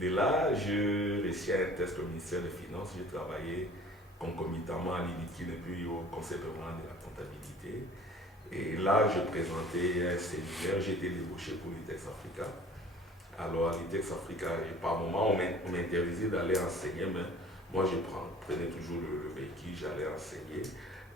de là, je réussis à un test au ministère des Finances, j'ai travaillé concomitamment à l'INIKIN et puis au Conseil permanent de la comptabilité. Et là, je présentais un séminaire, j'ai été débauché pour l'ITEX Africa. Alors à l'ITEX Africa, par moment, on m'interdisait d'aller enseigner, mais moi je prenais toujours le véhicule, j'allais enseigner.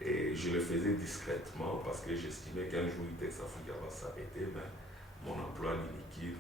Et je le faisais discrètement parce que j'estimais qu'un jour l'ITEX Africa va s'arrêter, mais mon emploi à l'INIKIN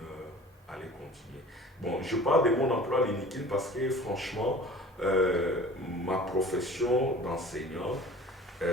allait continuer. Bon, je parle de mon emploi à l'INIKIN parce que franchement, ma profession d'enseignant,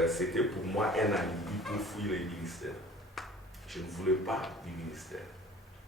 c'était pour moi un alibi pour fuir les ministères. Je ne voulais pas du ministère.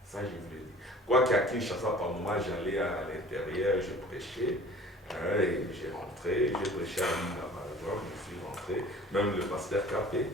Ça, je vous l'ai dit. Quoi qu'à Kinshasa, par moment, j'allais à l'intérieur, je prêchais, et j'ai rentré, j'ai prêché à l'île par exemple, je suis rentré. Même le pasteur Capé,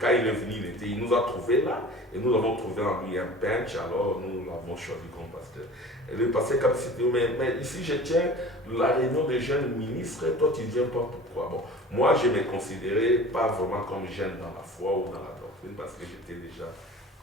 quand il est venu, il nous a trouvés là, et nous avons trouvé en lui un peintre, alors nous l'avons choisi comme pasteur. Et le pasteur Capé s'est dit, mais ici je tiens la réunion des jeunes ministres, toi tu ne viens pas, pourquoi? Bon, moi je me considérais pas vraiment comme jeune dans la foi ou dans la doctrine, parce que j'étais déjà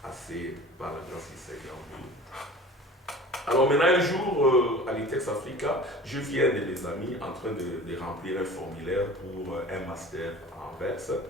assez par la grâce du Seigneur. Alors maintenant un jour, à l'ITEX Africa, je viens de mes amis en train de remplir un formulaire pour un master en Anvers.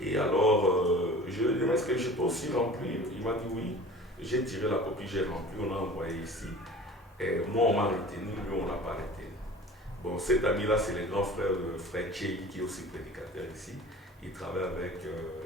Et alors, je lui ai dit, est-ce que je peux aussi remplir? Il m'a dit oui. J'ai tiré la copie, j'ai rempli, on a envoyé ici. Et moi, on m'a retenu, lui, on ne l'a pas retenu. Bon, cet ami-là, c'est le grand frère, le frère Tchéi, qui est aussi prédicateur ici. Il travaille avec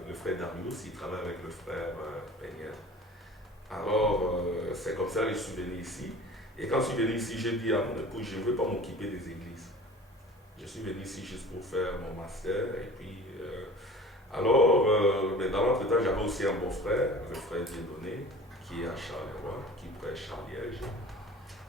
le frère Darius, il travaille avec le frère Peignel. Alors, c'est comme ça que je suis venu ici. Et quand je suis venu ici, j'ai dit à mon époux, je ne veux pas m'occuper des églises. Je suis venu ici juste pour faire mon master. Et puis, mais dans l'entretemps, j'avais aussi un beau-frère, le frère Dieudonné, qui est à Charleroi, qui prêche à Liège.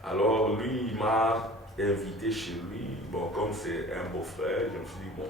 Alors, lui, il m'a invité chez lui. Bon, comme c'est un beau-frère, je me suis dit, bon,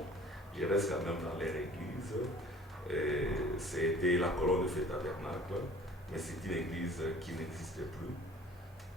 je reste quand même dans leur église. C'était la colonne de feu tabernacle, mais c'est une église qui n'existait plus.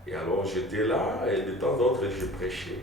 Et alors j'étais là, et de temps en temps je prêchais.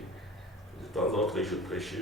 De temps en temps je prêchais,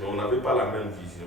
mais on n'avait pas la même vision.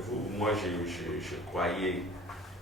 Vous, moi je croyais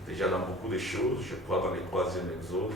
déjà dans beaucoup de choses, je crois dans les 3e exodes.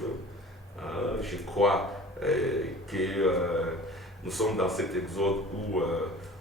Je crois que nous sommes dans cet exode où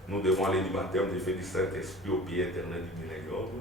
nous devons aller du baptême du feu du Saint-Esprit au pays éternel du millénium.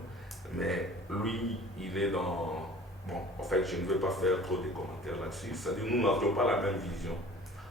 Mais lui, il est dans... Bon, en fait, je ne vais pas faire trop de commentaires là-dessus. C'est-à-dire nous n'avions pas la même vision.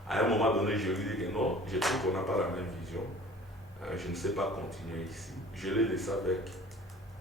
À un moment donné, je lui ai dit que non, je trouve qu'on n'a pas la même vision. Je ne sais pas continuer ici. Je l'ai laissé avec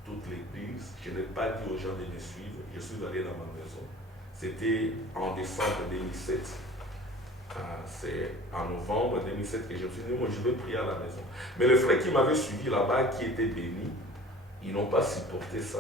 toute l'église. Je n'ai pas dit aux gens de me suivre. Je suis allé dans ma maison. C'était en décembre 2007. C'est en novembre 2007 que je me suis dit, moi je vais prier à la maison. Mais les frères qui m'avaient suivi là-bas, qui étaient bénis, ils n'ont pas supporté ça.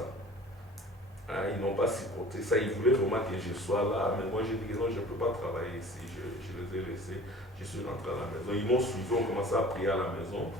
Ils n'ont pas supporté ça. Ils voulaient vraiment que je sois là. Mais moi j'ai dit que non, je ne peux pas travailler ici. Je les ai laissés. Je suis rentré à la maison. Ils m'ont suivi, on commençait à prier à la maison.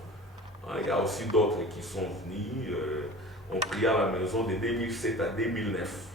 Il y a aussi d'autres qui sont venus. On priait à la maison de 2007 à 2009.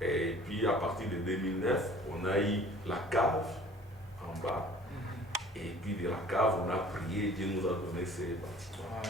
Et puis à partir de 2009, on a eu la cave en bas. Et puis de la cave, on a prié, Dieu nous a donné ces bâtiments.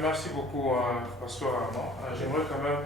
Merci beaucoup, Pasteur Armand. J'aimerais quand même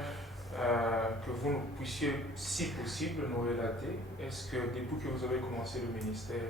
que vous nous puissiez, si possible, nous relater. Est-ce que depuis que vous avez commencé le ministère,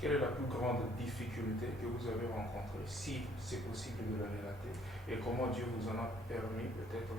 quelle est la plus grande difficulté que vous avez rencontrée, si c'est possible de la relater, et comment Dieu vous en a permis peut-être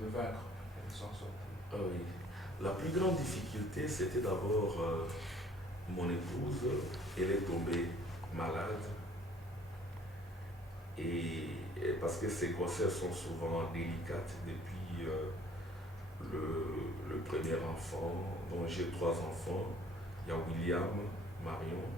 de vaincre et de s'en sortir? Oui. La plus grande difficulté, c'était d'abord mon épouse. Elle est tombée malade. Et parce que ces grossesses sont souvent délicates depuis le premier enfant, dont j'ai 3 enfants. Il y a William, Marion,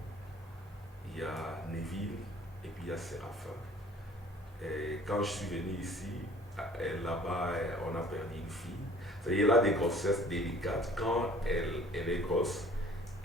il y a Neville et puis il y a Séraphin. Et quand je suis venu ici, là-bas, on a perdu une fille. C'est-à-dire, elle a des grossesses délicates. Quand elle est grosse,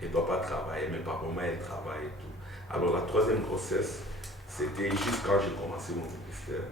elle ne doit pas travailler, mais par moment, elle travaille et tout. Alors, la 3e grossesse, c'était juste quand j'ai commencé mon ministère.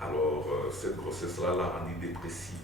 Alors, cette grossesse-là l'a rendue dépressive.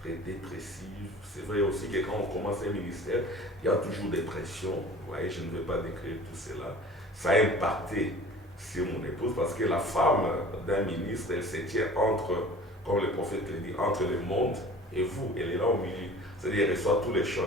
Très dépressive. C'est vrai aussi que quand on commence un ministère, il y a toujours des pressions. Vous voyez, je ne vais pas décrire tout cela. Ça a impacté sur mon épouse parce que la femme d'un ministre, elle se tient entre, comme le prophète le dit, entre le monde et vous. Elle est là au milieu. C'est-à-dire, elle reçoit tous les chocs.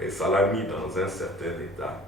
Et ça l'a mis dans un certain état.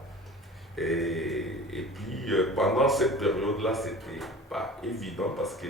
Et puis, pendant cette période-là, c'était pas évident parce que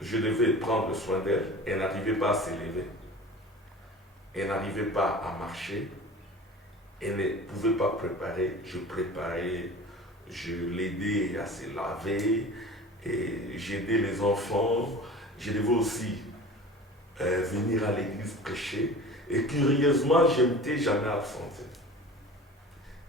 je devais prendre soin d'elle. Elle n'arrivait pas à s'élever. Elle n'arrivait pas à marcher. Elle ne pouvait pas préparer. Je préparais, je l'aidais à se laver, et j'aidais les enfants. Je devais aussi venir à l'église prêcher. Et curieusement, je ne m'étais jamais absenté.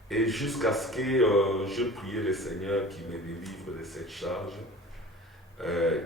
Et jusqu'à ce que je priais le Seigneur qui me délivre de cette charge,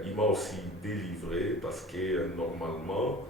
il m'a aussi délivré parce que normalement,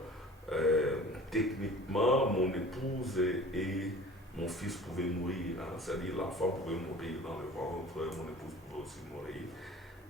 techniquement, mon épouse et mon fils pouvaient mourir. Hein, c'est-à-dire l'enfant pouvait mourir dans le ventre, mon épouse pouvait aussi mourir.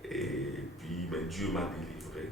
Et puis, mais Dieu m'a délivré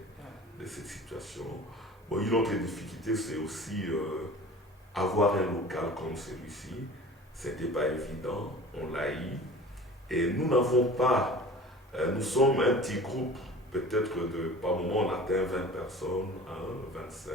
de cette situation. Bon, une autre difficulté, c'est aussi avoir un local comme celui-ci. C'était pas évident, on l'a eu. Et nous n'avons pas, nous sommes un petit groupe, peut-être par moment on atteint 20 personnes, hein, 25.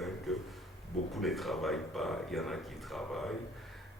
Beaucoup ne travaillent pas, il y en a qui travaillent.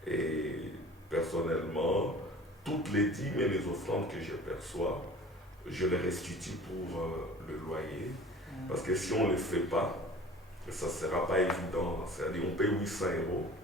Et personnellement, toutes les dîmes et les offrandes que je perçois, je les restitue pour le loyer. Parce que si on ne le fait pas, ça ne sera pas évident. C'est-à-dire on paye 800 €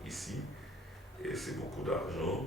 ici. Et c'est beaucoup d'argent.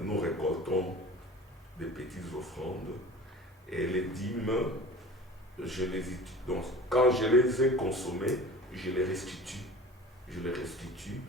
Nous récoltons des petites offrandes et les dîmes, je les utilise. Donc, quand je les ai consommées, je les restitue. Je les restitue.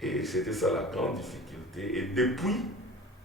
Et c'était ça la grande difficulté. Et depuis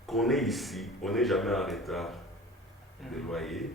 qu'on est ici, on n'est jamais en retard de loyer.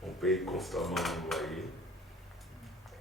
On paye constamment le loyer.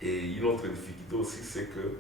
Et une autre difficulté aussi, c'est que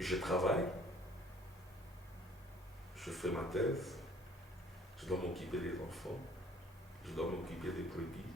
je travaille. Je fais ma thèse, je dois m'occuper des enfants, je dois m'occuper des brebis,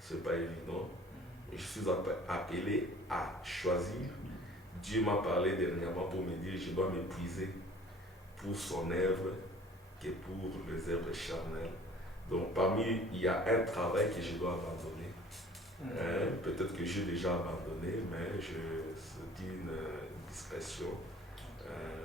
c'est pas évident. Je suis appelé à choisir. Dieu m'a parlé dernièrement pour me dire que je dois m'épuiser pour son œuvre que pour les œuvres charnelles. Donc parmi, il y a un travail que je dois abandonner. Peut-être que j'ai déjà abandonné, mais c'est une discrétion.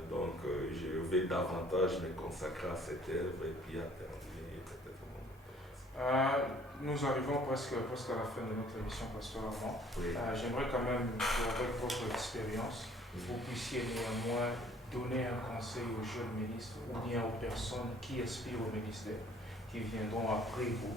Donc, je vais davantage me consacrer à cette œuvre et puis à terminer peut-être mon doctorat. Nous arrivons presque à la fin de notre émission, Pasteur Armand. Oui. J'aimerais quand même qu'avec votre expérience, vous puissiez néanmoins donner un conseil aux jeunes ministres ou bien aux personnes qui aspirent au ministère, qui viendront après vous.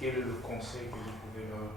Quel est le conseil que vous pouvez leur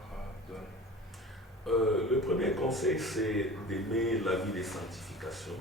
donner? Le premier conseil, c'est d'aimer la vie des sanctifications.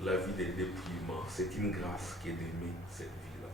La vie des dépouillements, c'est une grâce qui est d'aimer cette vie-là.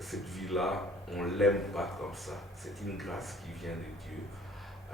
Cette vie-là, on ne l'aime pas comme ça. C'est une grâce qui vient de Dieu.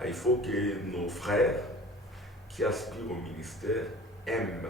Il faut que nos frères qui aspirent au ministère aiment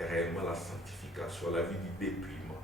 réellement la sanctification, la vie du dépouillement.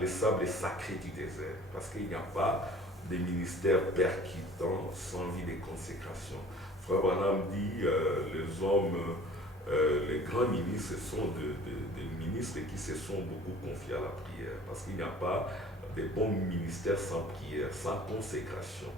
Le sable sacré du désert. Parce qu'il n'y a pas des ministères percutants sans vie de consécration. Frère Branham dit les hommes, les grands ministres, ce sont des ministres qui se sont beaucoup confiés à la prière, parce qu'il n'y a pas de bons ministères sans prière, sans consécration.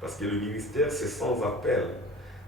Parce que le ministère, c'est sans appel.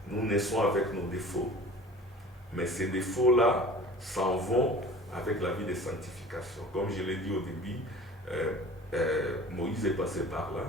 Nous naissons avec nos défauts, mais ces défauts-là s'en vont avec la vie de sanctification. Comme je l'ai dit au début, Moïse est passé par là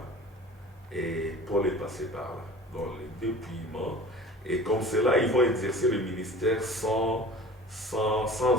et Paul est passé par là, dans les deux pliements. Et comme cela, ils vont exercer le ministère sans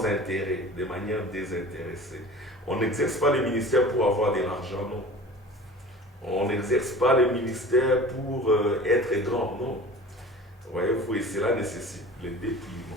intérêt, de manière désintéressée. On n'exerce pas le ministère pour avoir de l'argent, non. On n'exerce pas le ministère pour être grand, non. Voyez-vous, et cela nécessite le dépouillement.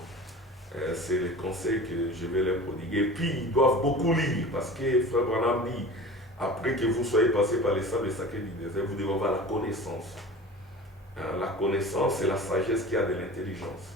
C'est le conseil que je vais leur prodiguer. Et puis, ils doivent beaucoup lire, parce que Frère Branham dit, après que vous soyez passé par les sables sacrés du désert, vous devez avoir la connaissance. La connaissance, c'est la sagesse qui a de l'intelligence.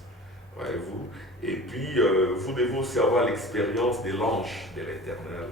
Voyez-vous. Et puis, vous devez aussi avoir l'expérience de l'ange de l'Éternel.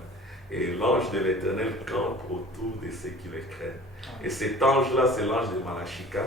Et l'ange de l'Éternel campe autour de ceux qui le craignent. Et cet ange-là, c'est l'ange de Malachie 4.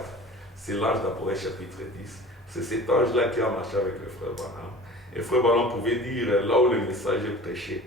C'est l'ange d'Apocalypse chapitre 10. C'est cet ange-là qui a marché avec le frère Branham. Et le frère Branham pouvait dire, là où le message est prêché,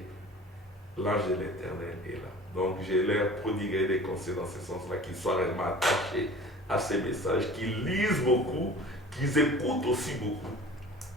l'ange de l'Éternel est là. Donc, je leur prodiguerai des conseils dans ce sens-là, qu'ils soient réellement attachés à ces messages, qu'ils lisent beaucoup, qu'ils écoutent aussi beaucoup.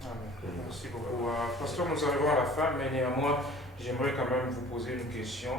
Amen. Merci beaucoup. Pasteur, nous arrivons à la fin, mais néanmoins, j'aimerais quand même vous poser une question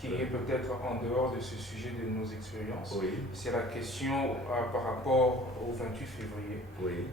qui est peut-être en dehors de ce sujet de nos expériences. Oui. C'est la question par rapport au 28 février Oui.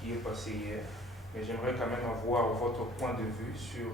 Qui est passé hier. Mais j'aimerais quand même avoir votre point de vue sur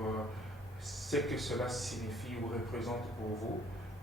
ce que cela signifie ou représente pour vous.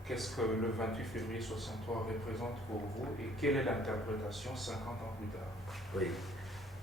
Qu'est-ce que le 28 février 63 représente pour vous et quelle est l'interprétation 50 ans plus tard? Oui.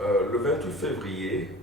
Le 28 février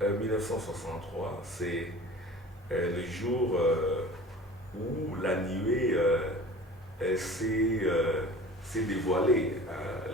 1963, c'est le jour où la nuée s'est dévoilée.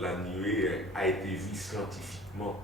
La nuée a été vue scientifiquement.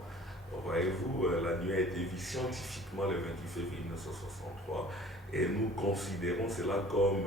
Voyez-vous, la nuée a été vue scientifiquement le 28 février 1963 et nous considérons cela comme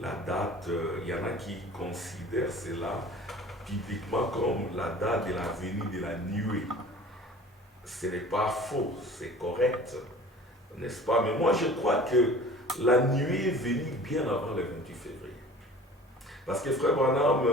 la date, il y en a qui considèrent cela bibliquement comme la date de la venue de la nuée. Ce n'est pas faux, c'est correct, n'est-ce pas? Mais moi je crois que la nuée est venue bien avant le 28 février. Parce que Frère Branham,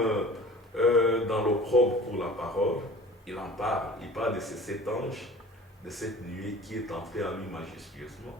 dans l'opprobre pour la parole, il en parle, il parle de ces 7 anges, de cette nuée qui est entrée en lui majestueusement.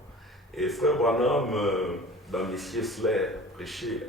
Et Frère Branham, dans Messieurs Slair, prêché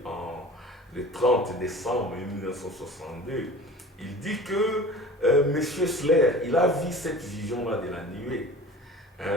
le 30 décembre 1962, il dit que Monsieur Slair, il a vu cette vision-là de la nuée.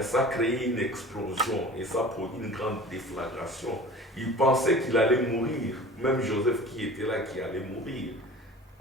Ça a créé une explosion et ça a produit une grande déflagration. Il pensait qu'il allait mourir, même Joseph qui était là, qui allait mourir.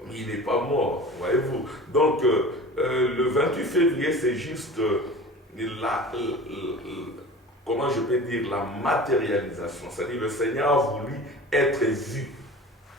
Mais il n'est pas mort, voyez-vous. Donc, le 28 février, c'est juste comment je peux dire, la matérialisation. C'est-à-dire, le Seigneur a voulu être vu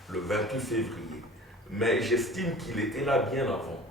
le 28 février. Mais j'estime qu'il était là bien avant.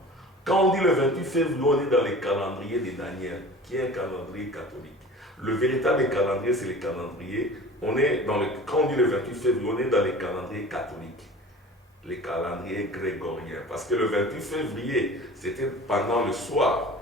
Quand on dit le 28 février, on est dans les calendriers de Daniel, qui est un calendrier catholique. Le véritable calendrier, c'est le calendrier. Quand on dit le 28 février, on est dans les calendriers catholiques. Les calendriers grégoriens. Parce que le 28 février, c'était pendant le soir.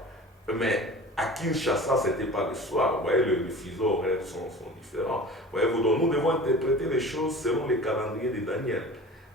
Mais à Kinshasa, ce n'était pas le soir. Vous voyez, les fuseaux horaires sont différents. Voyez-vous, donc nous devons interpréter les choses selon les calendriers de Daniel.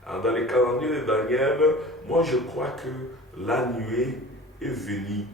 Dans les calendriers de Daniel, moi je crois que la nuée est venue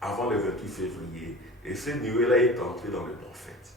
avant le 28 février. Et cette nuée-là est entrée dans le prophète.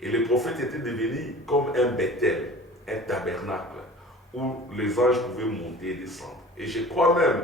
Et le prophète était devenu comme un Bethel, un tabernacle, où les anges pouvaient monter et descendre. Et je crois même,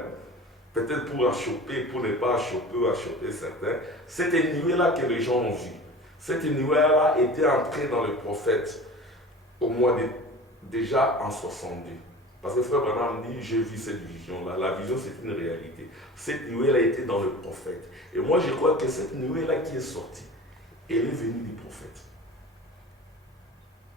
peut-être pour achoper, pour ne pas achoper certains, cette nuée-là que les gens ont vue. Cette nuée-là était entrée dans le prophète au mois déjà en 62. Parce que Frère Branham dit, j'ai vu cette vision-là. La vision, c'est une réalité. Cette nuée-là était dans le prophète. Et moi, je crois que cette nuée-là qui est sortie, elle est venue du prophète.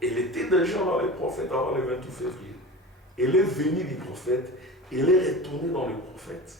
Elle était déjà dans le prophète avant le 28 février. Elle est venue du prophète, elle est retournée dans le prophète.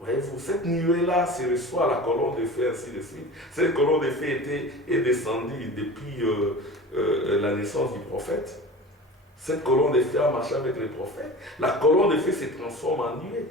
Voyez-vous, cette nuée-là, c'est le soir, la colonne de feu, ainsi de suite. Cette colonne de feu est descendue depuis la naissance du prophète. Cette colonne de feu a marché avec les prophètes. La colonne de feu se transforme en nuée.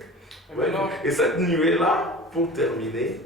Et cette nuée-là, pour terminer,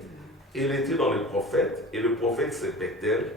elle était dans les prophètes. Et le prophète, c'est Bethel,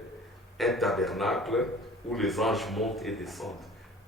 un tabernacle où les anges montent et descendent.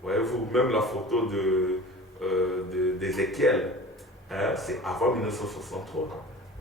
Voyez-vous, même la photo d'Ézéchiel, hein, c'est avant 1963.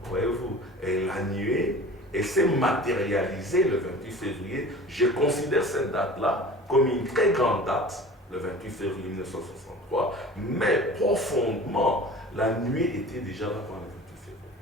Voyez-vous, et la nuée, elle s'est matérialisée le 28 février. Je considère cette date-là comme une très grande date, le 28 février 1963, mais profondément, la nuée était déjà là avant le 28 février.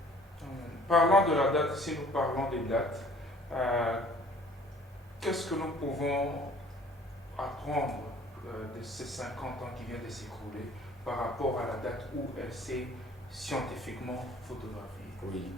Parlant de la date, si nous parlons des dates, qu'est-ce que nous pouvons apprendre de ces 50 ans qui viennent de s'écouler par rapport à la date où elle s'est scientifiquement photographiée? Oui.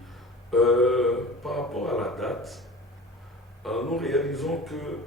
Par rapport à la date, nous réalisons que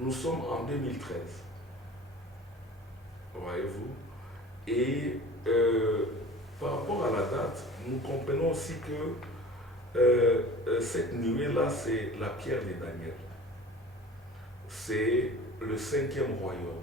nous sommes en 2013. Voyez-vous? Et par rapport à la date, nous comprenons aussi que cette nuée-là, c'est la pierre de Daniel. C'est le 5e royaume.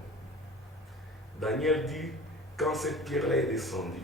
Daniel dit, quand cette pierre-là est descendue,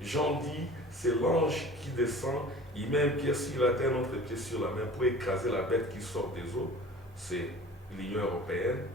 Jean dit, c'est l'ange qui descend, il met un pied sur la terre, un autre pied sur la mer pour écraser la bête qui sort des eaux, c'est l'Union européenne,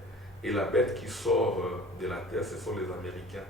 et la bête qui sort de la terre, ce sont les Américains,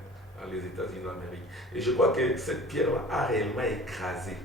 les États-Unis d'Amérique. Et je crois que cette pierre-là a réellement écrasé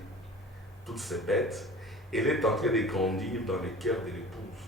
toutes ces bêtes. Elle est en train de grandir dans le cœur de l'épouse.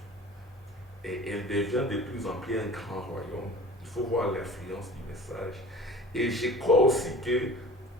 Et elle devient de plus en plus un grand royaume. Il faut voir l'influence du message. Et je crois aussi que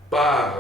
par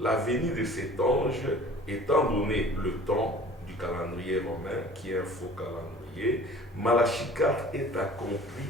la venue de cet ange, étant donné le temps du calendrier romain, qui est un faux calendrier, Malachie 4 est accompli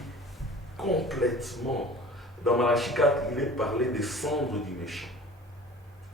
complètement. Dans Malachie 4, il est parlé des cendres du méchant.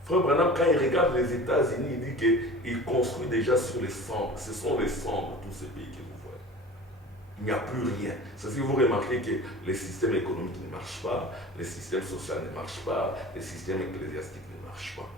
Frère Branham, quand il regarde les États-Unis, il dit qu'il construit déjà sur les cendres. Ce sont les cendres, tous ces pays que vous voyez. Il n'y a plus rien. C'est ce que vous remarquez que les systèmes économiques ne marchent pas, les systèmes sociaux ne marchent pas, les systèmes ecclésiastiques ne marchent pas.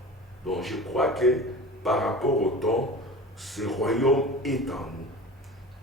Donc je crois que par rapport au temps, ce royaume est en nous.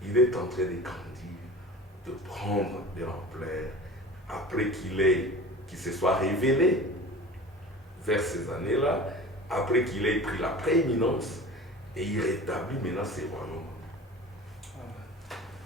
Il est en train de grandir, de prendre de l'ampleur, après qu'il se soit révélé vers ces années-là, après qu'il ait pris la prééminence, et il rétablit maintenant ses royaumes.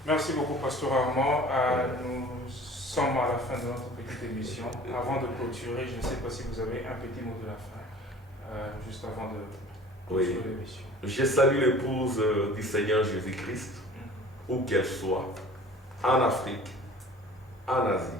Merci beaucoup, Pasteur Armand. Nous sommes à la fin de notre petite émission. Avant de clôturer, je ne sais pas si vous avez un petit mot de la fin, juste avant de clôturer l'émission. Je salue l'épouse du Seigneur Jésus-Christ, où qu'elle soit, en Afrique, en Asie,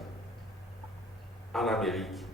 en Amérique,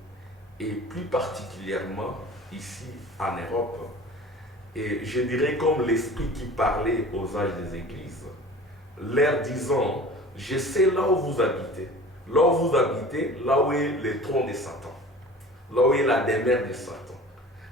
et plus particulièrement ici en Europe. Et je dirais comme l'Esprit qui parlait aux âges des églises, leur disant, je sais là où vous habitez. Là où vous habitez, là où est le trône de Satan. Là où est la demeure de Satan.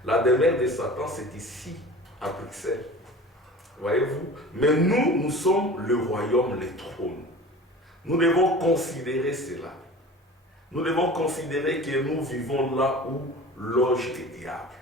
La demeure de Satan, c'est ici, à Bruxelles. Voyez-vous? Mais nous sommes le royaume, le trône. Nous devons considérer cela. Nous devons considérer que nous vivons là où loge le diable.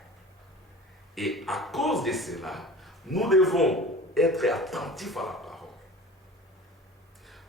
Et à cause de cela, nous devons être attentifs à la parole.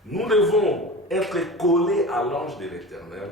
Nous devons être collés à l'ange de l'Éternel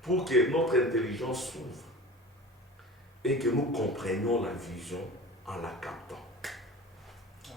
pour que notre intelligence s'ouvre et que nous comprenions la vision en la captant.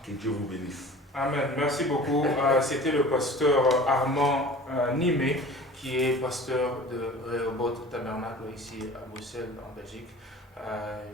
Que Dieu vous bénisse. Amen. Merci beaucoup. C'était le pasteur Armand Nimé, qui est pasteur de Rehoboth Tabernacle ici à Bruxelles, en Belgique.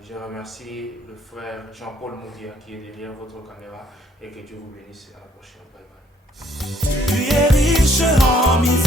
Je remercie le frère Jean-Paul Moudia qui est derrière votre caméra et que Dieu vous bénisse. À la prochaine. Bye bye. Tu es riche en misère.